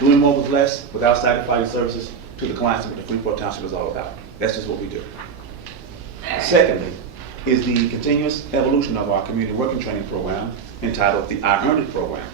Doing more with less without sacrificing services to the clients is what the Freeport Township is all about. That's just what we do. Secondly, is the continuous evolution of our community working training program entitled the I Earned It program,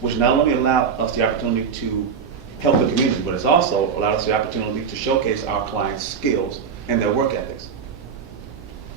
which not only allowed us the opportunity to help the community, but it's also allowed us the opportunity to showcase our clients' skills and their work ethics.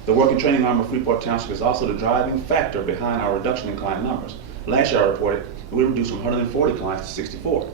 The working training arm of Freeport Township is also the driving factor behind our reduction in client numbers. Last year I reported we reduced from 140 clients to 64.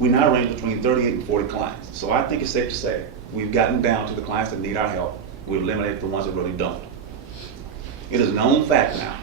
We now range between 38 and 40 clients. So I think it's safe to say we've gotten down to the clients that need our help. We've eliminated the ones that really don't. It is a known fact now.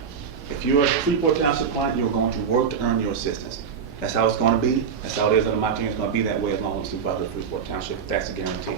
If you're a Freeport Township client, you're going to work to earn your assistance. That's how it's going to be. That's how it is under my tenure. It's going to be that way as long as I'm supervisor of Freeport Township. That's a guarantee.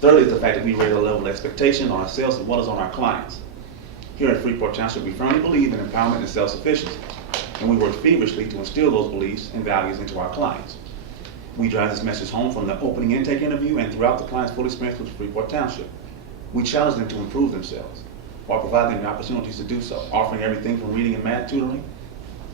Thirdly is the fact that we raise a level of expectation on ourselves as well as on our clients. Here at Freeport Township, we firmly believe in empowerment and self-sufficiency, and we work feverishly to instill those beliefs and values into our clients. We drive this message home from the opening intake interview and throughout the client's full experience with Freeport Township. We challenge them to improve themselves while providing the opportunities to do so, offering everything from reading and math tutoring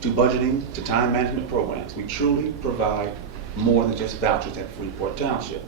to budgeting to time management programs. We truly provide more than just vouchers at Freeport Township.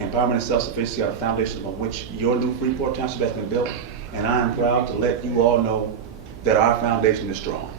Empowerment and self-sufficiency are the foundations on which your new Freeport Township has been built, and I am proud to let you all know that our foundation is strong.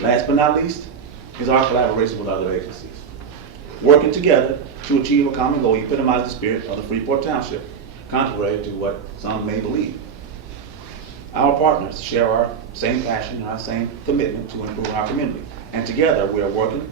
Last but not least is our collaboration with other agencies. Working together to achieve a common goal epitomizes the spirit of the Freeport Township, contrary to what some may believe. Our partners share our same passion and our same commitment to improve our community. And together we are working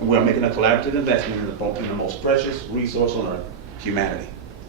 and we are making a collaborative investment in the most precious resource on earth, humanity.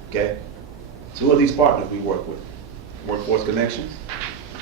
Okay? So who are these partners we work with? Workforce Connections,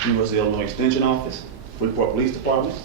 University of Illinois Extension Office, Freeport Police Department,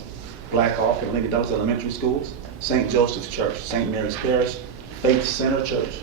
Black Hawk and Lincoln Douglas Elementary Schools, St. Joseph's Church, St. Mary's Parish, Faith Center Church,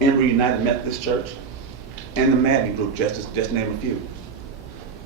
Embry United Methodist Church, and the Madden Group, just to name a few.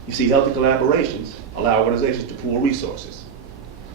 You see, healthy collaborations allow organizations to pool resources.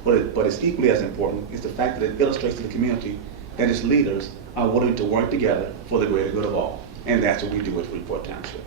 But it's equally as important is the fact that it illustrates to the community that its leaders are willing to work together for the greater good of all. And that's what we do at Freeport Township.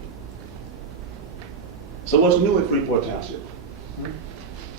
So what's new at Freeport Township?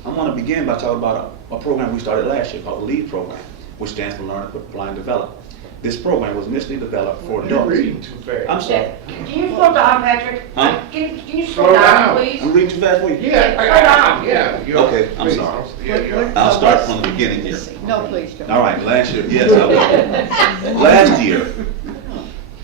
I want to begin by talking about a program we started last year called the LEAD program, which stands for Learn, Equip, Apply, and Develop. This program was initially developed for adults. You're reading too fast. I'm sorry. Can you slow down, Patrick? Huh? Can you slow down, please? I'm reading too fast for you? Yeah. Okay, I'm sorry. I'll start from the beginning here. No, please don't. All right, last year, yes, I will. Last year,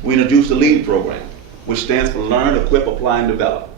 we introduced the LEAD program, which stands for Learn, Equip, Apply, and Develop.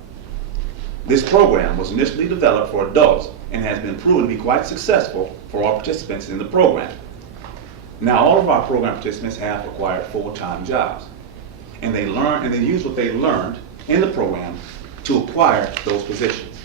This program was initially developed for adults and has been proven to be quite successful for all participants in the program. Now, all of our program participants have acquired full-time jobs, and they use what they learned in the program to acquire those positions.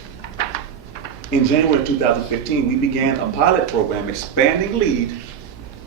In January 2015, we began a pilot program expanding LEAD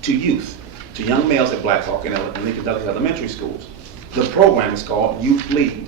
to youth, to young males at Black Hawk and Lincoln Douglas elementary schools. The program is called Youth LEAD,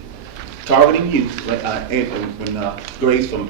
targeting youth from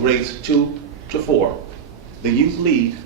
grades 2 to 4. The Youth LEAD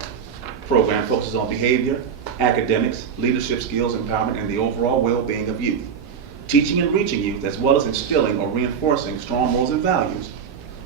program focuses on behavior, academics, leadership skills, empowerment, and the overall well-being of youth. Teaching and reaching youth, as well as instilling or reinforcing strong morals and values,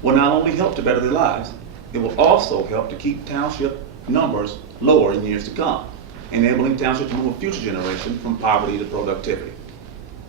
will not only help to better their lives, it will also help to keep township numbers lower in years to come, enabling township to move a future generation from poverty to productivity.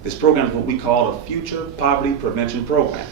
This program is what we call a future poverty prevention program.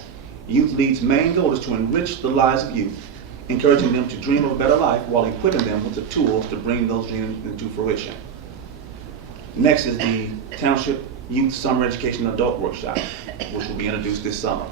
Youth LEAD's main goal is to enrich the lives of youth, encouraging them to dream of a better life while equipping them with the tools to bring those dreams into fruition. Next is the Township Youth Summer Education Adult Workshop, which will be introduced this summer.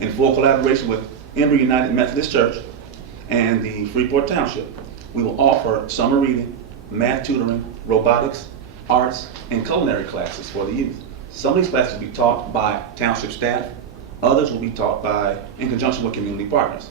In full collaboration with Emory United Methodist Church and the Freeport Township, we will offer summer reading, math tutoring, robotics, arts, and culinary classes for the youth. Some of these classes will be taught by township staff, others will be taught in conjunction with community partners.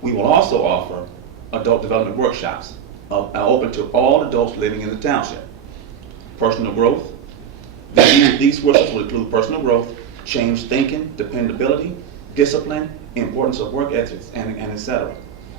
We will also offer adult development workshops open to all adults living in the township. Personal growth. These workshops will include personal growth, change thinking, dependability, discipline, importance of work ethics, and etc.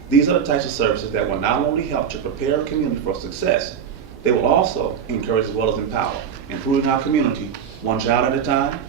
These are the types of services that will not only help to prepare a community for success, they will also encourage as well as empower, improving our community one child at a time,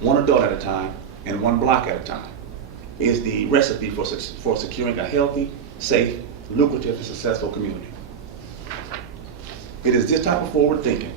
one adult at a time, and one block at a time. Is the recipe for securing a healthy, safe, lucrative, and successful community. It is this type of forward thinking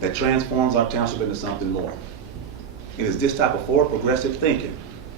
that transforms our township into something more. It is this type of forward progressive thinking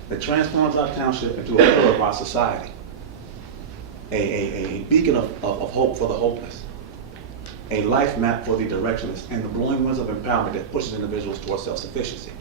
that transforms our township into a pillar of our society, a beacon of hope for the hopeless, a life map for the directionless, and the blowing winds of empowerment that pushes individuals towards self-sufficiency.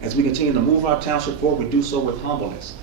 As we continue to move our township forward, we do so with humbleness,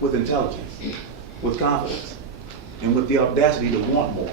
with intelligence, with confidence, and with the audacity to want more,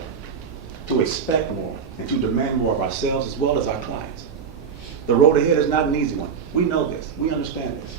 to expect more, and to demand more of ourselves as well as our clients. The road ahead is not an easy one. We know this. We understand this.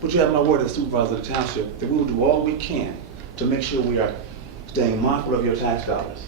But you have my word as supervisor of the township that we will do all we can to make sure we are staying mindful of your tax dollars,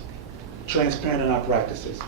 transparent in our practices,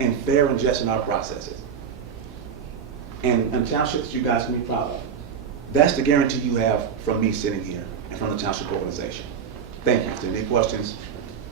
and fair and just in our processes. And townships you guys can be proud of. That's the guarantee you have from me sitting here and from the township organization. Thank you. If there are any questions,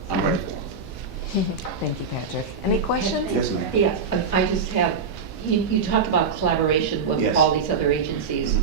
I'm ready for them. Thank you, Patrick. Any questions? Yes, ma'am. Yeah, I just have, you talked about collaboration with Yes. all these other agencies.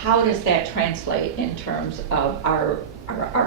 How does that translate in terms of our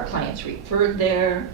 clients referred there?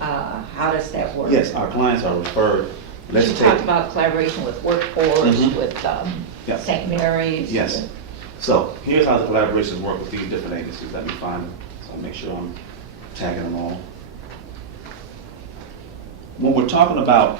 How does that work? Yes, our clients are referred. You talked about collaboration with workforce, Mhm. with Yeah. St. Mary's. Yes. So here's how the collaborations work with these different agencies. Let me find them, so I'll make sure I'm tagging them all. When we're talking about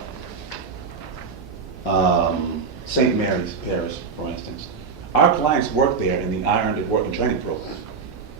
St. Mary's Parish, for instance, our clients work there in the Ironed at Work and Training Program.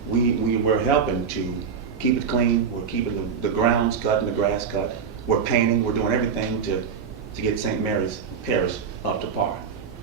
We're helping to keep it clean. We're keeping the grounds cut and the grass cut. We're painting. We're doing everything to get St. Mary's Parish up to par.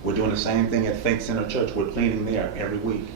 We're doing the same thing at Faith Center Church. We're cleaning there every week.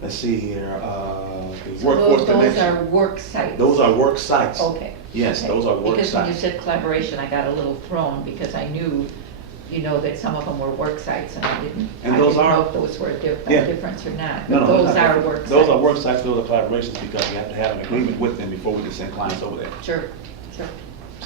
Let's see here. The So workforce those connection. are work sites? Those are work sites. Okay. Yes, Okay. those are work Because when you sites. said collaboration, I got a little thrown because I knew, that some of them were work sites and I didn't know if those were a Yeah. difference or not. No, But no, those not are different. work sites. Those are work sites. Those are collaborations because we have to have an agreement with them before we can send clients over there. Sure, sure.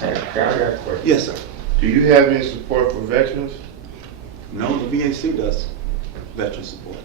I got a question. Yes, sir. Do you have any support for veterans? No, the VAC does veteran support.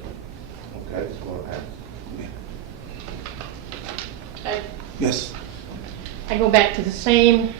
Okay, that's what I have. Yes. I go back to the same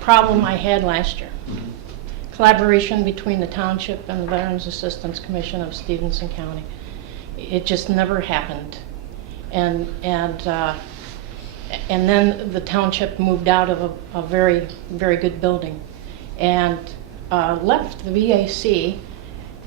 problem I had last year. Collaboration between the township and the Veterans Assistance Commission of Stevenson County. It just never happened. And then the township moved out of a very, very good building and left the VAC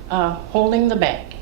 holding the bag.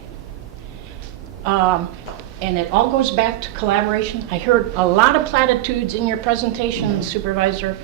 and it all goes back to collaboration. I heard a lot of platitudes in your presentation, Supervisor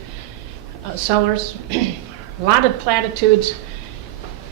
Sellers, a lot of platitudes,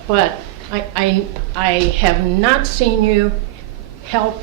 but I have not seen you help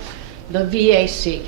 the VAC.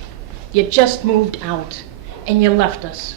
You just moved out and you left us.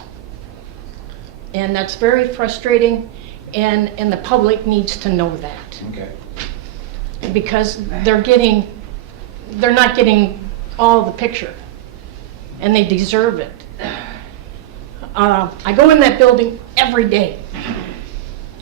And that's very frustrating, and the public needs to know that. Okay. Because they're not getting all the picture, and they deserve it. I go in that building every day,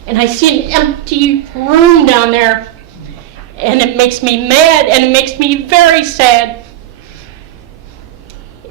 and I see an empty room down there, and it makes me mad, and it makes me very sad.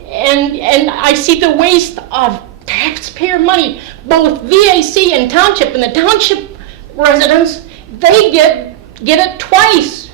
And I see the waste of taxpayer money, both VAC and township, and the township residents, they get it twice.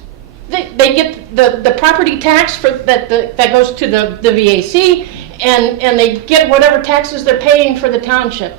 They get the property tax that goes to the VAC, and they get whatever taxes they're paying for the township.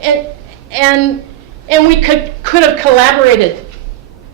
And we could have collaborated.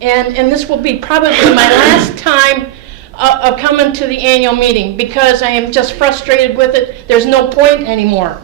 And this will be probably my last time of coming to the annual meeting, because I am just frustrated with it. There's no point anymore.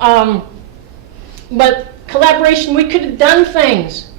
But collaboration, we could have done things.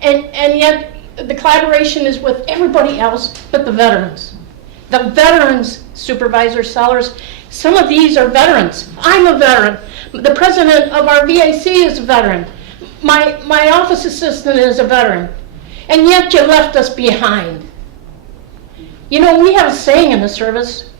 And yet the collaboration is with everybody else but the veterans. The veterans, Supervisor Sellers, some of these are veterans. I'm a veteran. The president of our VAC is a veteran. My office assistant is a veteran. And yet you left us behind. You know, we have a saying in the service: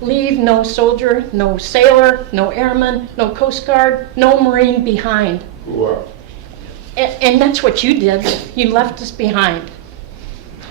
leave no soldier, no sailor, no airman, no Coast Guard, no Marine behind. Wow. And that's what you did. You left us behind.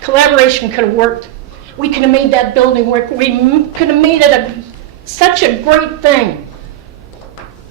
Collaboration could have worked. We could have made that building work. We could have made it such a great thing.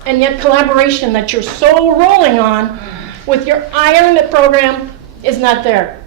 And yet collaboration that you're so rolling on with your iron program is not there.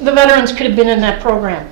The veterans could have been in that program.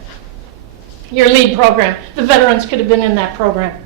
Your lead program, the veterans could have been in that program.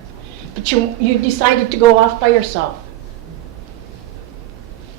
But you decided to go off by yourself.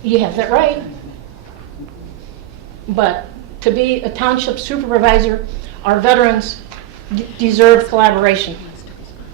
You have that right. But to be a township supervisor, our veterans deserve collaboration.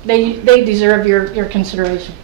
They deserve your consideration.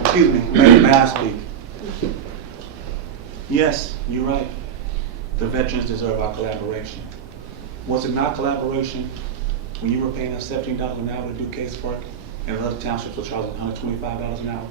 Excuse me, may I speak? Yes, you're right. The veterans deserve our collaboration. Was it not collaboration when you were paying us $17 an hour to do casework and other townships were charging $125 an hour?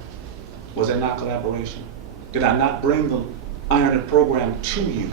Was that not collaboration? Did I not bring the iron program to you?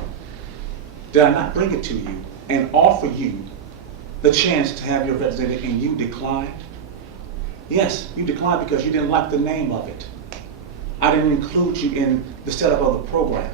Did I not bring it to you and offer you the chance to have your representative, and you declined? Yes, you declined because you didn't like the name of it. I didn't include you in the setup of the program.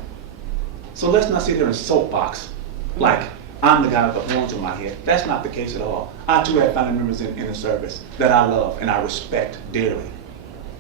So let's not sit here and soapbox like I'm the guy with the horns on my head. That's not the case at all. I too have family members in the service that I love and I respect dearly.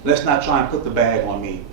Let's not try and put the bag on me,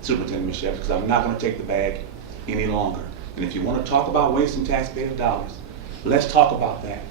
Superintendent Michelle, because I'm not going to take the bag any longer. And if you want to talk about wasting taxpayer dollars, let's talk about that.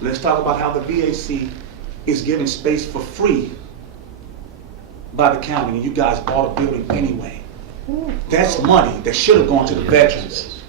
Let's talk about how the VAC is giving space for free by the county, and you guys bought a building anyway. That's money that should have gone to the veterans.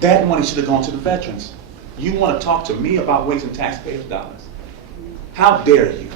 That money should have gone to the veterans. You want to talk to me about wasting taxpayers' dollars? How dare you?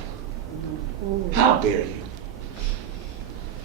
How dare you?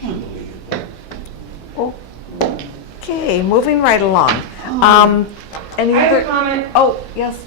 Unbelievable. Okay, moving right along. Any I have other? a comment. Oh, yes.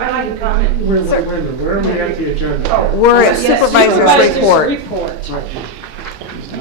I'd like to comment. Wait a minute, where are we at the agenda? We're at Yes, supervisor's report. report.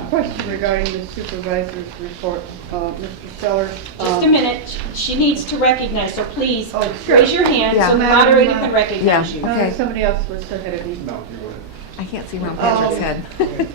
Question regarding the supervisor's report, Mr. Sellers. Just a minute, she needs to recognize, so please, Oh, sure. raise your hand Yeah. so the moderator can recognize Yeah. you. Okay. Somebody else was ahead of me. No, you wouldn't. I can't see around Patrick's head.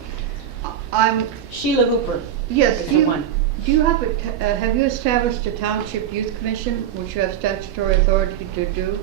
I'm, Sheila Hooper yes, is do the you, one. do you have you established a township youth commission, which you have statutory authority to do?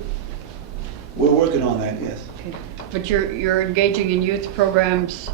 We're working on that, yes. But you're engaging in youth programs,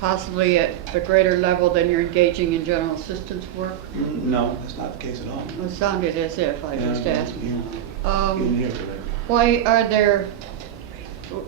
possibly at a greater level than you're engaging in general assistance work? No, that's not the case at all. It sounded as if, I just asked. You didn't hear correctly. Why are there,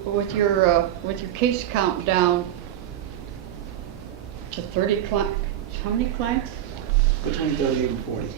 with your case count down to 30 clients, how many clients? Between 38 and 40.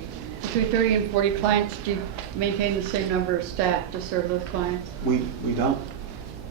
Between 30 and 40 clients, do you maintain the same number of staff to serve those clients? We don't.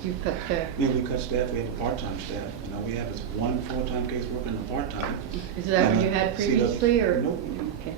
You cut staff. Yeah, we cut staff, we have a part-time staff. You know, we have this one full-time caseworker and a part-time. Is that what you had previously, or? Nope. Okay.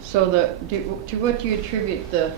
So to what do you attribute the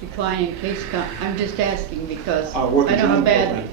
decline in case count? I'm just asking because I Our know working how training bad. program.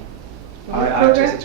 What I program? attested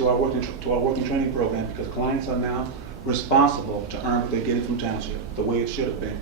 to our working training program because clients are now responsible to earn what they get from township, the way it should have been.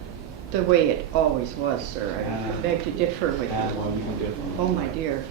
The way it always was, sir. I beg to differ with That's you. why we can differ. Oh, my dear.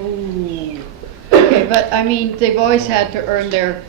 Okay, but I mean, they've always had to earn their,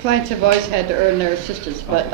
clients have always had to earn their assistance, but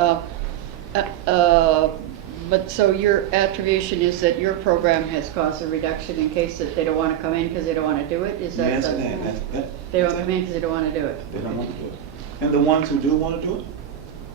so your attribution is that your program has caused a reduction in case that they don't want to come in because they don't want to do it? Is that Yes, the- and that. They don't come in because they don't want to do it? They don't want to do it. And the ones who do want to do it,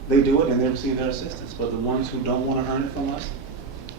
they do it and they receive their assistance. But the ones who don't want to earn it from us,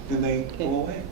then they Okay. go away.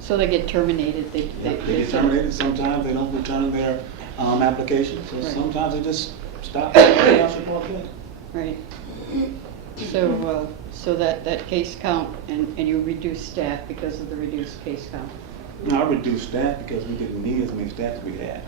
So they get terminated? They get terminated. Sometimes they don't return their application. So Right. sometimes they just stop. Right. Right. So that case count, and you reduce staff because of the reduced case count? I reduced staff because we didn't need as many staff as we had.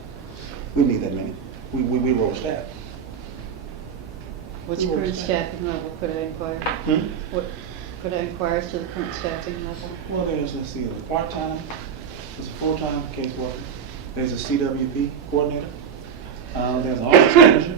We need that many. We roll staff. What's the What current was that? staffing level, could I inquire? What, could I inquire as to the current staffing level? Well, there's, let's see, there's a part-time, there's a full-time caseworker, there's a CWP coordinator, there's an office manager,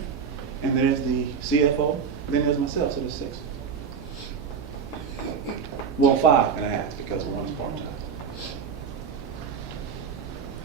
and there's the CFO, then there's myself, so there's 6. Well, 5.5 because one is part-time.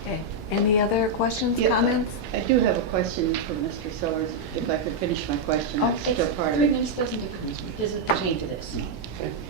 Okay. Any other questions, Yeah, comments? I do have a question for Mr. Sellers, if I could finish my question, that's still part of 3 it. minutes doesn't pertain to this.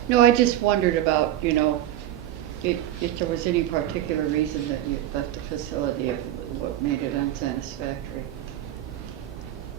No, I just wondered about, if there was any particular reason that you left the facility, if what made it unsatisfactory.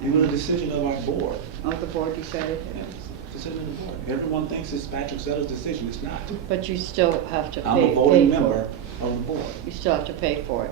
It was a decision of our board. Oh, the board decided? Yeah, it's a decision of the board. Everyone thinks it's Patrick Seller's decision, it's not. But you still have to I'm pay a voting for it. member of the board. You still have to pay for it,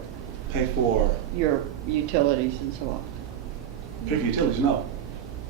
Pay for, your utilities and so on. pay for utilities, no,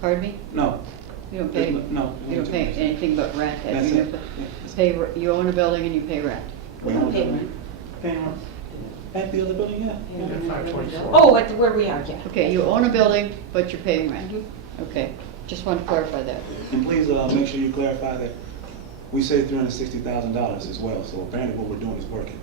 Pardon me? no. You don't pay, No. you don't pay anything but rent. That's You it. don't Yeah, that's it. pay, you own a building and you pay rent. We don't pay rent. Paying rent. At the other building, yeah. And 524. Oh, where we are, yeah. Okay, you own a building, but you're paying rent. Okay, just want to clarify that. And please make sure you clarify that we saved $360,000 as well, so apparently what we're doing is working.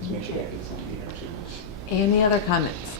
Let's make sure that gets on here too. Any other comments?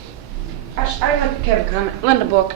I'd like to have a comment. Linda Book.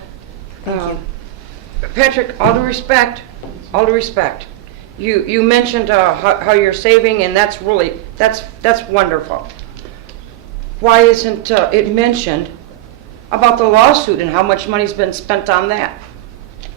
Thank you. Patrick, all due respect, you mentioned how you're saving, and that's really, that's wonderful. Why isn't it mentioned about the lawsuit and how much money's been spent on that?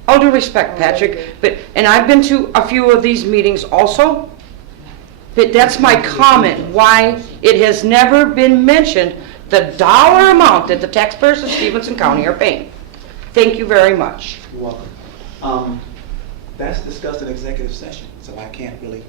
All due respect, Patrick, and I've been to a few of these meetings also, but that's my comment, why it has never been mentioned, the dollar amount that the taxpayers of Stevenson County are paying. Thank you very much. You're welcome. That's discussed in executive session, so I can't really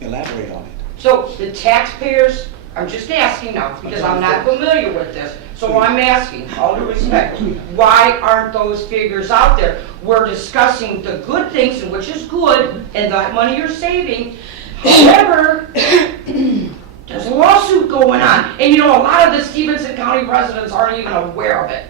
elaborate on it. So the taxpayers, I'm just asking now, because I'm not familiar with this, so I'm asking, all due respect, why aren't those figures out there? We're discussing the good things, and which is good, and that money you're saving. However, there's a lawsuit going on, and a lot of the Stevenson County residents aren't even aware of it.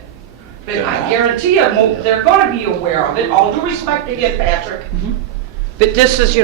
But I guarantee you, they're gonna be aware of it, all due respect again, Patrick. But this is,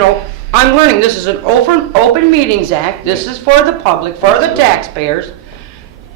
I'm learning, this is an Open Meetings Act, this is for the public, for the taxpayers,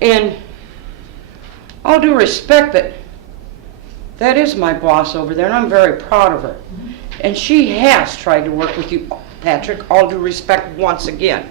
and all due respect, but that is my boss over there, and I'm very proud of her. And she has tried to work with you, Patrick, all due respect once again.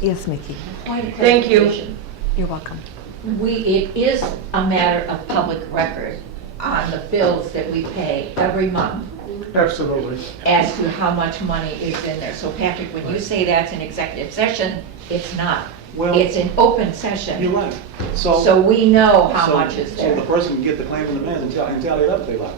Yes, Mickey. Point of Thank you. clarification. You're welcome. It is a matter of public record on the bills that we pay every month Absolutely. as to how much money is in there. So Patrick, when you say that's an executive session, it's not. Well, It's an open session. you're right. So we know how much is So there. the person can get the claim from the minutes and tally it up if they like.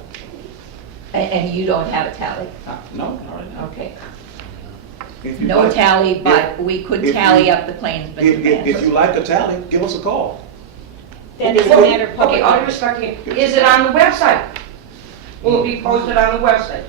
And you don't have a tally. No, all right. Okay. If you No like- tally, but we could if tally you- up the claims. If you like a tally, give us a call. That is a matter of public. Okay, all due respect, is it on the website? Will it be posted on the website?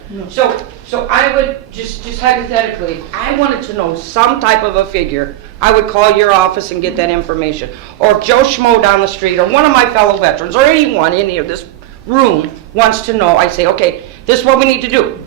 So I would, just hypothetically, if I wanted to know some type of a figure, I would call your office and get that information. Or if Joe Schmo down the street, or one of my fellow veterans, or anyone in here, this room wants to know, I say, okay, this is what we need to do.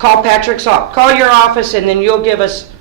Call Patrick's office, call your office, and then you'll give us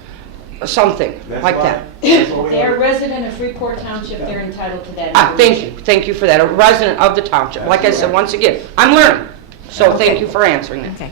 something like that. They're a resident of Freeport Township, they're entitled to that Ah, information. thank you for that, a resident of the township. Like I said, once again, I'm learning, so thank you for answering that. Okay.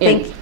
And- Thank,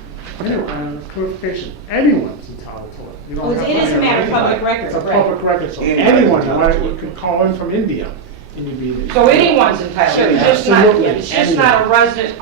Anyway, clarification, anyone's entitled to it. You don't Oh, have it to is a hire matter of anybody. public record, It's a right. public record, so Anybody's anyone, entitled to you it. could call in from India, and you'd be. So anyone's entitled, it's just not, Absolutely, it's just not a resident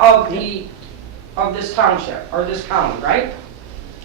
of this township, or this county, right?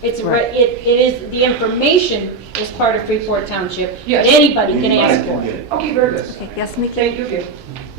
It's, it is, the information is part of Freeport Township, but Yes. anybody can Anybody ask can for get it. it. Okay, very good. okay, yes, Mickey? Thank you.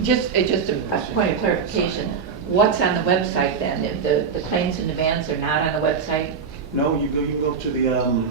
Just a point of clarification. What's on the website then? If the claims and demands are not on the website? No, you go to the,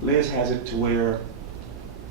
Liz has it to where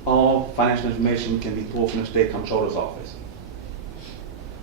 all financial information can be pulled from the state comptroller's office.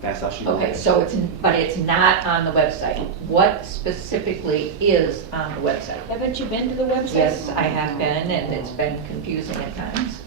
That's how she. Okay, so but it's not on the website. What specifically is on the website? Haven't you been to the website? Yes, I have been, and it's been confusing at times.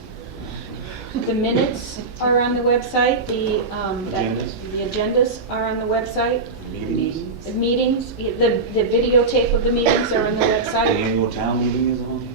The minutes are on the website, Agendas. the agendas are on the website, Meetings. the meetings, the videotape of the meetings are on the The website. annual town meeting is on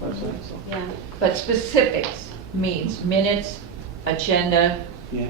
the website, so, Yeah, But specifics means minutes, agenda, yeah.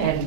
and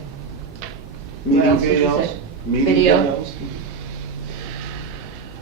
Meeting else did you videos, say? meeting Video? videos.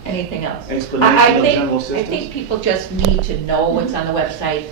anything else. Explanation of general I think systems. people just need to know what's on the website.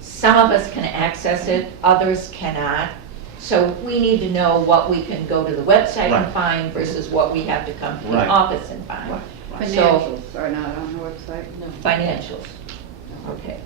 Some of us can access it, others cannot. So we need to know what we can go to the website and Right. find versus what we have to come to the Right. office and find. Right. So- Financials are not on the website. Financials, okay.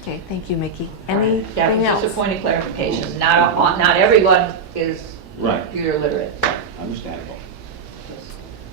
Okay, thank you, Mickey. That Anything was else? just a point of clarification. Not everyone is Right. computer literate. Understandable.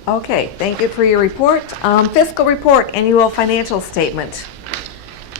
Okay, thank you for your report. Fiscal report, annual financial statement.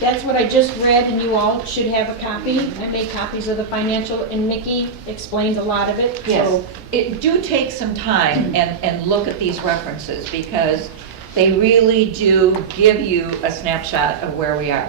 that's what I just read, and you all should have a copy. I made copies of the financial, and Mickey explained a lot of it, Yes, so. it do take some time and look at these references because they really do give you a snapshot of where we are.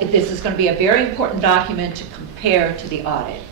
This is going to be a very important document to compare to the audit,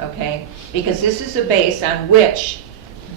okay? Because this is a base on which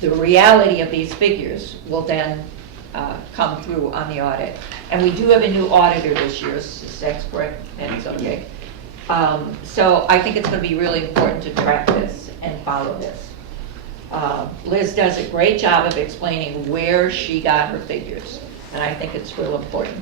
the reality of these figures will then come through on the audit. And we do have a new auditor this year, is that correct? And it's okay. So I think it's going to be really important to track this and follow this. Liz does a great job of explaining where she got her figures, and I think it's real important.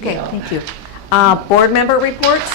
Okay, Yeah. thank you. Board member reports?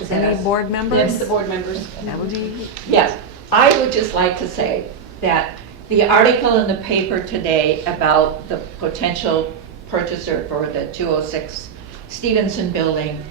Is that Any us? board members? That's the board members. Melody? Yes, I would just like to say that the article in the paper today about the potential purchaser for the 206 Stevenson building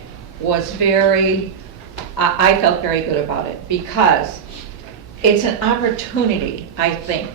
was I felt very good about it because it's an opportunity, I think,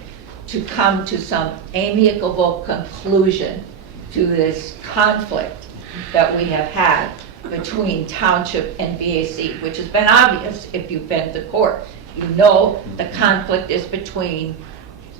to come to some amicable conclusion to this conflict that we have had between Township and VAC, which has been obvious if you've been to court. You know the conflict is between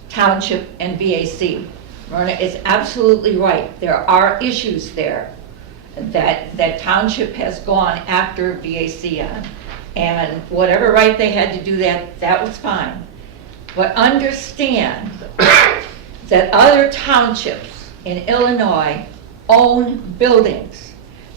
Township and VAC. Myrna is absolutely right. There are issues there that Township has gone after VAC on. And whatever right they had to do that was fine. But understand that other townships in Illinois own buildings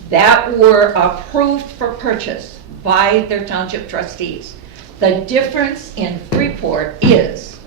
that were approved for purchase by their township trustees. The difference in Freeport is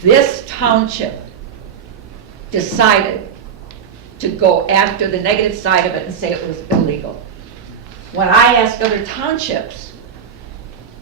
this township decided to go after the negative side of it and say it was illegal. When I asked other townships,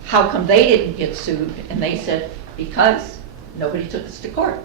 how come they didn't get sued? And they said, because nobody took us to court.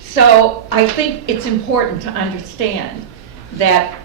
So I think it's important to understand that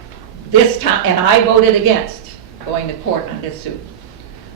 this town, and I voted against going to court on this suit.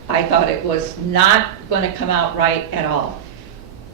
I thought it was not going to come out right at all.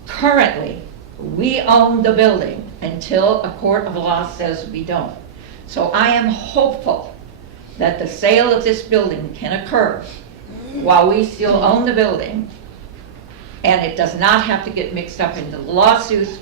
Currently, we own the building until a court of law says we don't. So I am hopeful that the sale of this building can occur while we still own the building, and it does not have to get mixed up into the lawsuit,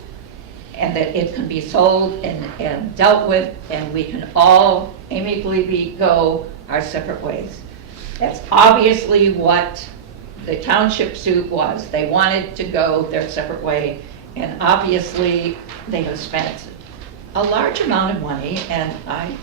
and that it can be sold and dealt with, and we can all amicably go our separate ways. That's obviously what the township suit was. They wanted to go their separate way, and obviously they have spent a large amount of money, and I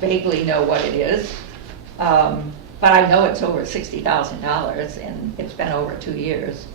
vaguely know what it is, but I know it's over $60,000, and it's been over 2 years.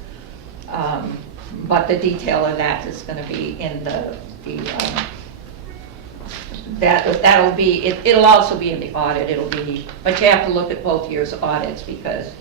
But the detail of that is going to be in that'll be, it'll also be in the audit. It'll be, but you have to look at both years' audits because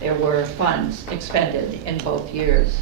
there were funds expended in both years.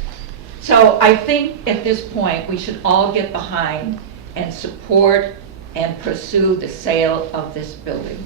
So I think at this point we should all get behind and support and pursue the sale of this building.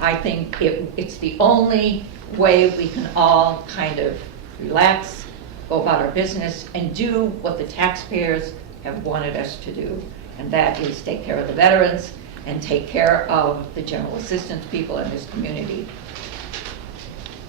I think it's the only way we can all kind of relax, go about our business, and do what the taxpayers have wanted us to do. And that is take care of the veterans and take care of the general assistance people in this community.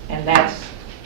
And that's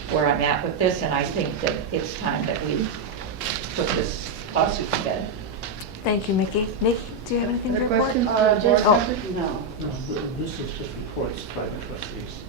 where I'm at with this, and I think that it's time that we put this lawsuit to bed. Thank you, Mickey. Nikki, do you have anything to Other report? questions from the board Oh. members? No. No, this is just reports by the trustees.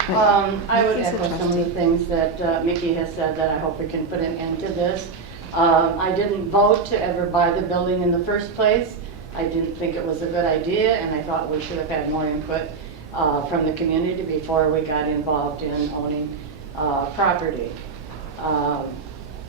Okay. I would Mickey's a echo some of trustee. the things that Mickey has said, that I hope we can put an end to this. I didn't vote to ever buy the building in the first place. I didn't think it was a good idea, and I thought we should have had more input from the community before we got involved in owning property.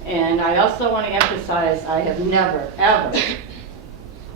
And I also want to emphasize, I have never, ever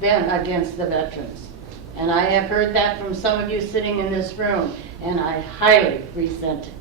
been against the veterans. And I have heard that from some of you sitting in this room, and I highly resent it.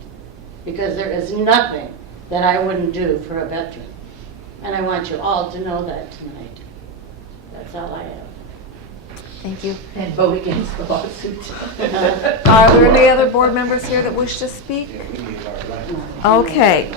Because there is nothing that I wouldn't do for a veteran. And I want you all to know that tonight. That's all I have. Thank you. And vote against the lawsuit. Are there any other board members here that wish to speak? Okay.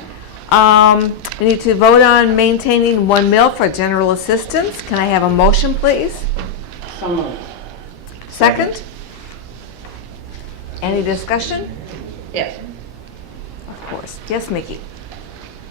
We need to vote on maintaining 1 mil for general assistance. Can I have a motion, please? So moved. Second? Any discussion? Yes. Of course. Yes, Mickey.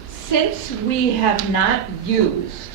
Since we have not used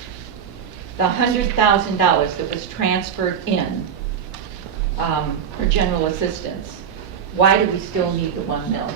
the $100,000 that was transferred in for general assistance, why do we still need the 1 mil?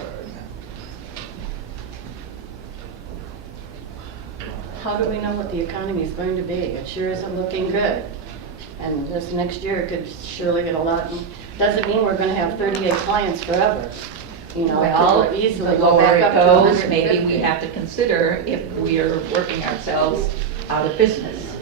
How do we know what the economy is going to be? It sure isn't looking good. And this next year could surely get a lot. Doesn't mean we're going to have 38 clients forever. You know, Well, it could easily the go lower back it up to goes, 150. maybe we have to consider if we are working ourselves out of business.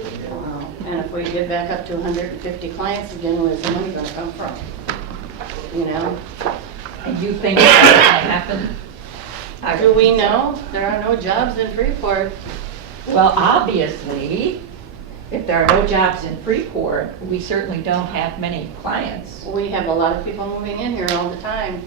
And if we get back up to 150 clients again, where's the money going to come from? You know? And you think that's going to happen? Do we know? There are no jobs in Freeport. Well, obviously, if there are no jobs in Freeport, we certainly don't have many clients. We have a lot of people moving in here all the time.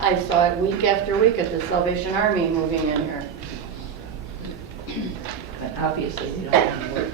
I saw it week after week at the Salvation Army moving in here. But obviously, we don't have any work.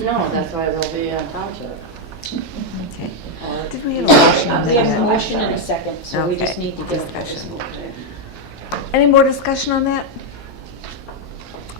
No, that's why they'll be in township. Okay. Or- Did we have a motion on We have a that? motion and a second, so we just Okay. need to get a Discussion. Any more discussion on that?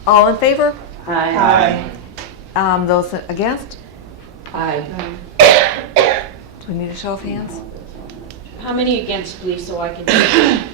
All in favor? Aye. Those against? I, Do we need a show of hands? How many against, please, so I can...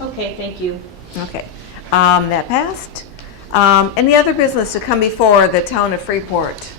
Okay, thank you. Okay. That passed. Any other business to come before the town of Freeport?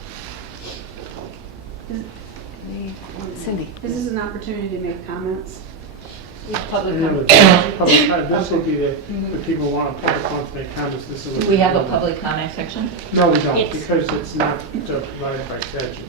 Cindy? This is an opportunity to make comments. Public And then comment. this will be the people who want to make comments. This is. do we have a public comment section? No, we don't, It's- because it's not provided by statute.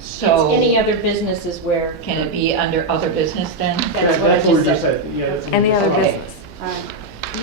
So, It's any other businesses where... can it be under other business then? That's what I That's what we just just said. said, yeah. that's what Any we just other said. business?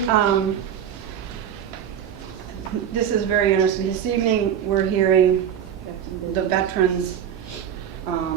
All right. This is very interesting. This evening, we're hearing the veterans'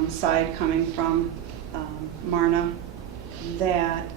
side coming from Marna, that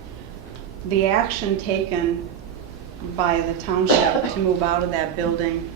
the action taken by the township to move out of that building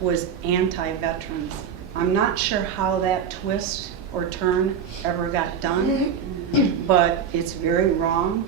was anti-veterans. I'm not sure how that twist or turn ever got done, but it's very wrong.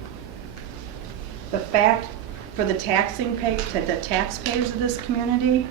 the fact for the taxpayers of this community,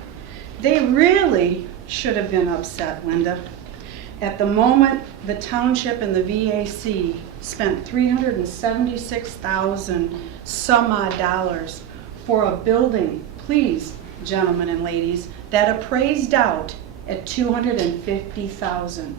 they really should have been upset, Linda. At the moment, the township and the VAC spent $376,000 some odd dollars for a building, please, gentlemen and ladies, that appraised out at $250,000.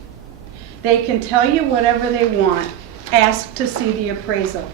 They can tell you whatever they want. Ask to see the appraisal.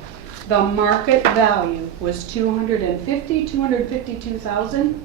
The market value was $252,000,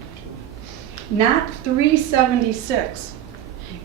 not $376,000.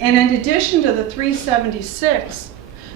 And in addition to the $376,000,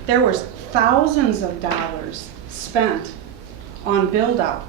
there was thousands of dollars spent on build-out.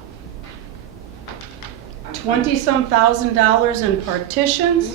20-some thousand dollars in partitions,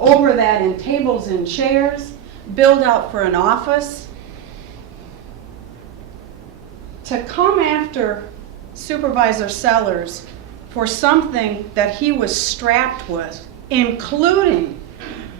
over that in tables and chairs, build-out for an office. To come after Supervisor Sellers for something that he was strapped with, including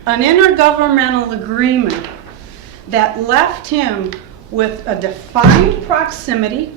an intergovernmental agreement that left him with a defined proximity,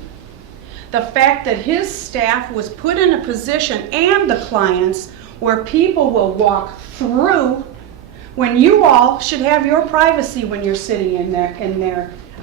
the fact that his staff was put in a position, and the clients, where people will walk through when you all should have your privacy when you're sitting in their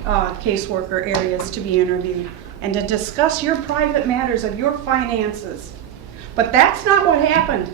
caseworker areas to be interviewed and to discuss your private matters of your finances. But that's not what happened.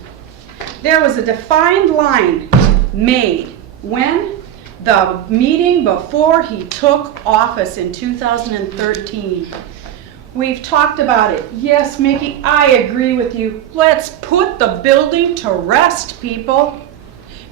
There was a defined line made when? The meeting before he took office in 2013. We've talked about it. Yes, Mickey, I agree with you. Let's put the building to rest, people,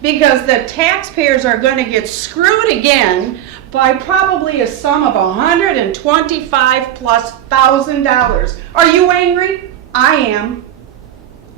because the taxpayers are going to get screwed again by probably a sum of $125,000+. Are you angry? I am.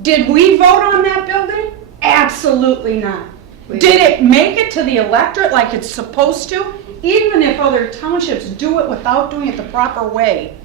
Did we vote on that building? Absolutely not. Did it make it to the electorate like it's supposed to? Even if other townships do it without doing it the proper way.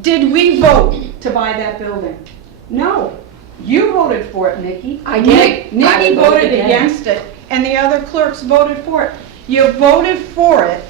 Did we vote to buy that building? No. You voted for it, Nikki. I did. Nikki voted against it, and the other clerks voted for it. You voted for it,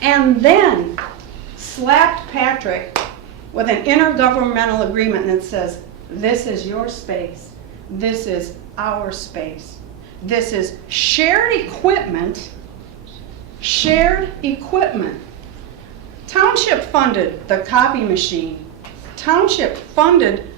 and then slapped Patrick with an intergovernmental agreement that says, this is your space. This is our space. This is shared equipment. Shared equipment. Township funded the copy machine. Township funded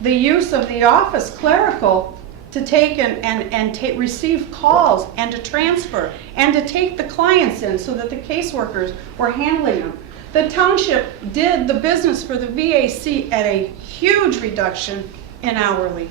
the use of the office clerical to take and receive calls and to transfer and to take the clients in so that the caseworkers were handling them. The township did the business for the VAC at a huge reduction in hourly.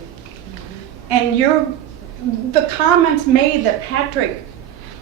And the comments made that Patrick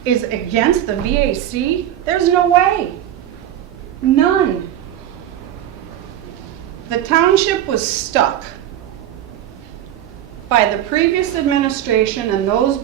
is against the VAC, there's no way. None. The township was stuck by the previous administration and those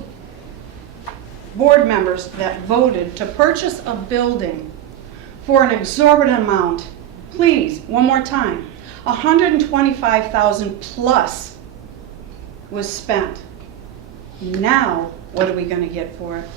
board members that voted to purchase a building for an exorbitant amount. Please, one more time, $125,000 plus was spent. Now, what are we going to get for it?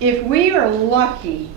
If we are lucky,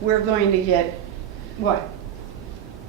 we're going to get, what?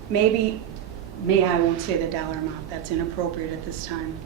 Maybe I won't say the dollar amount. That's inappropriate at this time.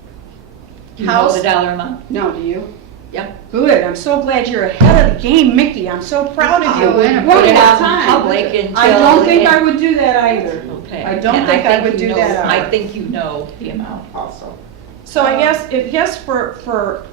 You know the dollar amount? No, do you? Yep. Good. I'm so glad you're ahead of the game, Mickey. I'm so proud of you. I wouldn't One put it more out in time. public until... I don't think I would do that either. Okay. I don't And think I would do you know- that either. I think you know the amount also. So I guess for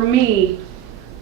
me,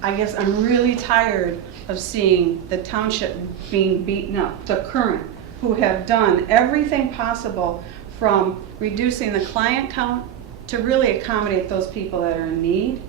I guess I'm really tired of seeing the township being beaten up, the current, who have done everything possible from reducing the client count to really accommodate those people that are in need,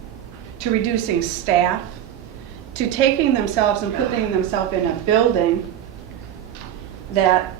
to reducing staff, to taking themselves and putting themselves in a building that,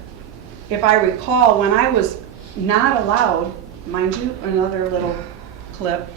if I recall, when I was not allowed, mind you, another little clip,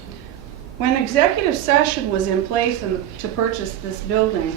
when executive session was in place to purchase this building,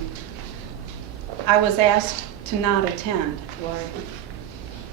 I was asked to not attend.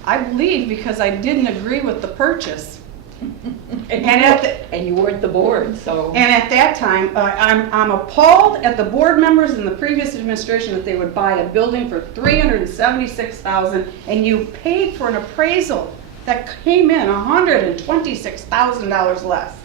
I believe because I didn't agree with the purchase. And you weren't the board, so. And at that time, I'm appalled at the board members in the previous administration that they would buy a building for $376,000 and you paid for an appraisal that came in $126,000 less.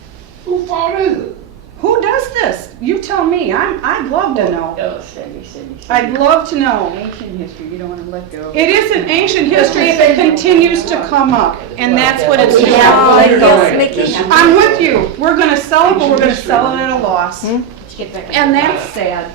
Who fault is it? Who does this? You tell me. I'd love to know. Oh, Cindy. I'd love to know. Ancient history, you don't want to let go. It is an ancient history if it continues to come up, and that's what it's Yeah, about. yes, Mickey. I'm with you. We're gonna sell it, but we're gonna sell it at a loss. And that's sad.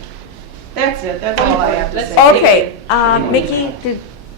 That's it. That's all I have to say. Okay, Mickey,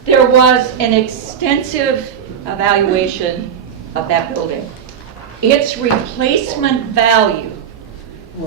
There was an extensive evaluation of that building. Its replacement value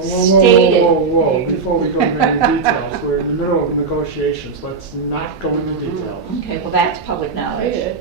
stated. Whoa, before we go into any details, we're in the middle of negotiations, let's not go into details. Okay, well, that's public knowledge.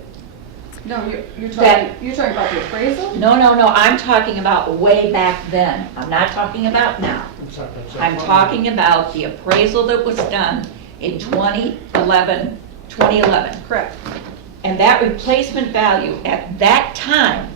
No, you're talking about the appraisal? No, I'm talking about way back then. I'm not talking about now. I'm talking about the appraisal that was done in 2011. Correct. And that replacement value at that time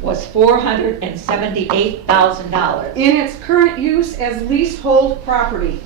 was $478,000. In its current use as leasehold property,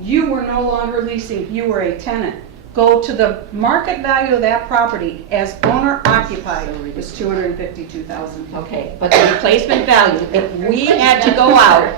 you were no longer leasing, you were a tenant. Go to the market value of that property as owner occupied, it was $252,000. Okay, but the replacement value, if we had to go out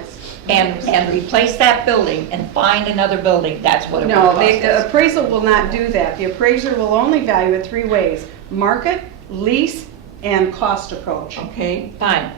and replace that building and find another building, that's what it would No, cost the us. appraisal will not do that. The appraiser will only value it three ways: market, lease, and cost approach. Okay, fine.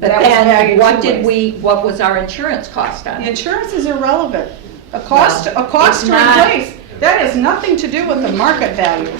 But That was then, valued what two ways. what was our insurance cost on The it? insurance is irrelevant. A cost it's to not. replace, that has nothing to do with the market value,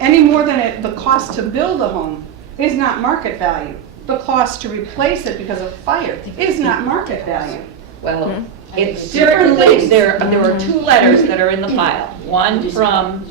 any more than the cost to build a home is not market value. The cost to replace it because of fire is not market value. Well, it's Different certainly, things. there were two letters that are in the file. One from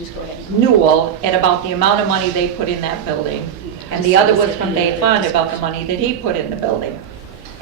Newell at about the amount of money they put in that building, and the other was from Dave Fund about the money that he put in the building.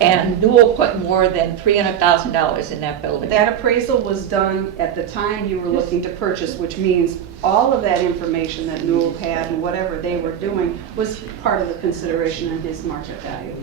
And Newell put more than $300,000 in that building. That appraisal was done at the time you were looking to purchase, which means all of that information that Newell had and whatever they were doing was part of the consideration in his market value.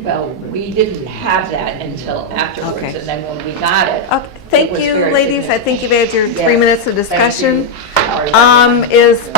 Well, we didn't have that until afterwards, Okay. and then when we got it. okay, it thank was you, very ladies. I think you've had your Yes, 3 minutes of thank discussion. you. Sorry about that. Is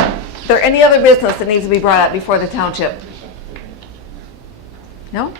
there any other business that needs to be brought up before the township? No?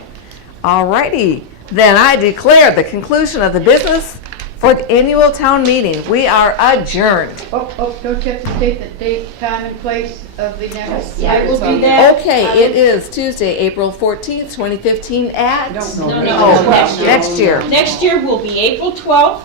All righty. Then I declare the conclusion of the business for the annual town meeting. We are adjourned. Oh, don't you have to state the date, time, and place of the next? I will do that. Okay, it is Tuesday, April 14th, 2015 at? No, Oh, next year. Next year will be April 12th,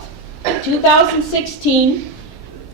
2016.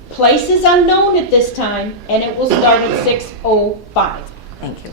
Place is unknown at this time, and it will start at 6:05. Thank you.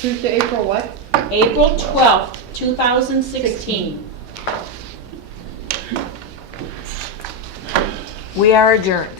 Tuesday, April what? April 12th, 2016. We are adjourned.